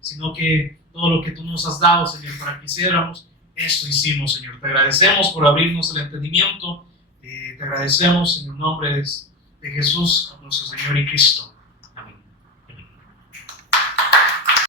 sino que todo lo que tú nos has dado, Señor, para que hiciéramos, esto hicimos, Señor. Te agradecemos por abrirnos el entendimiento. Te agradecemos en el nombre de Jesús, nuestro Señor y Cristo.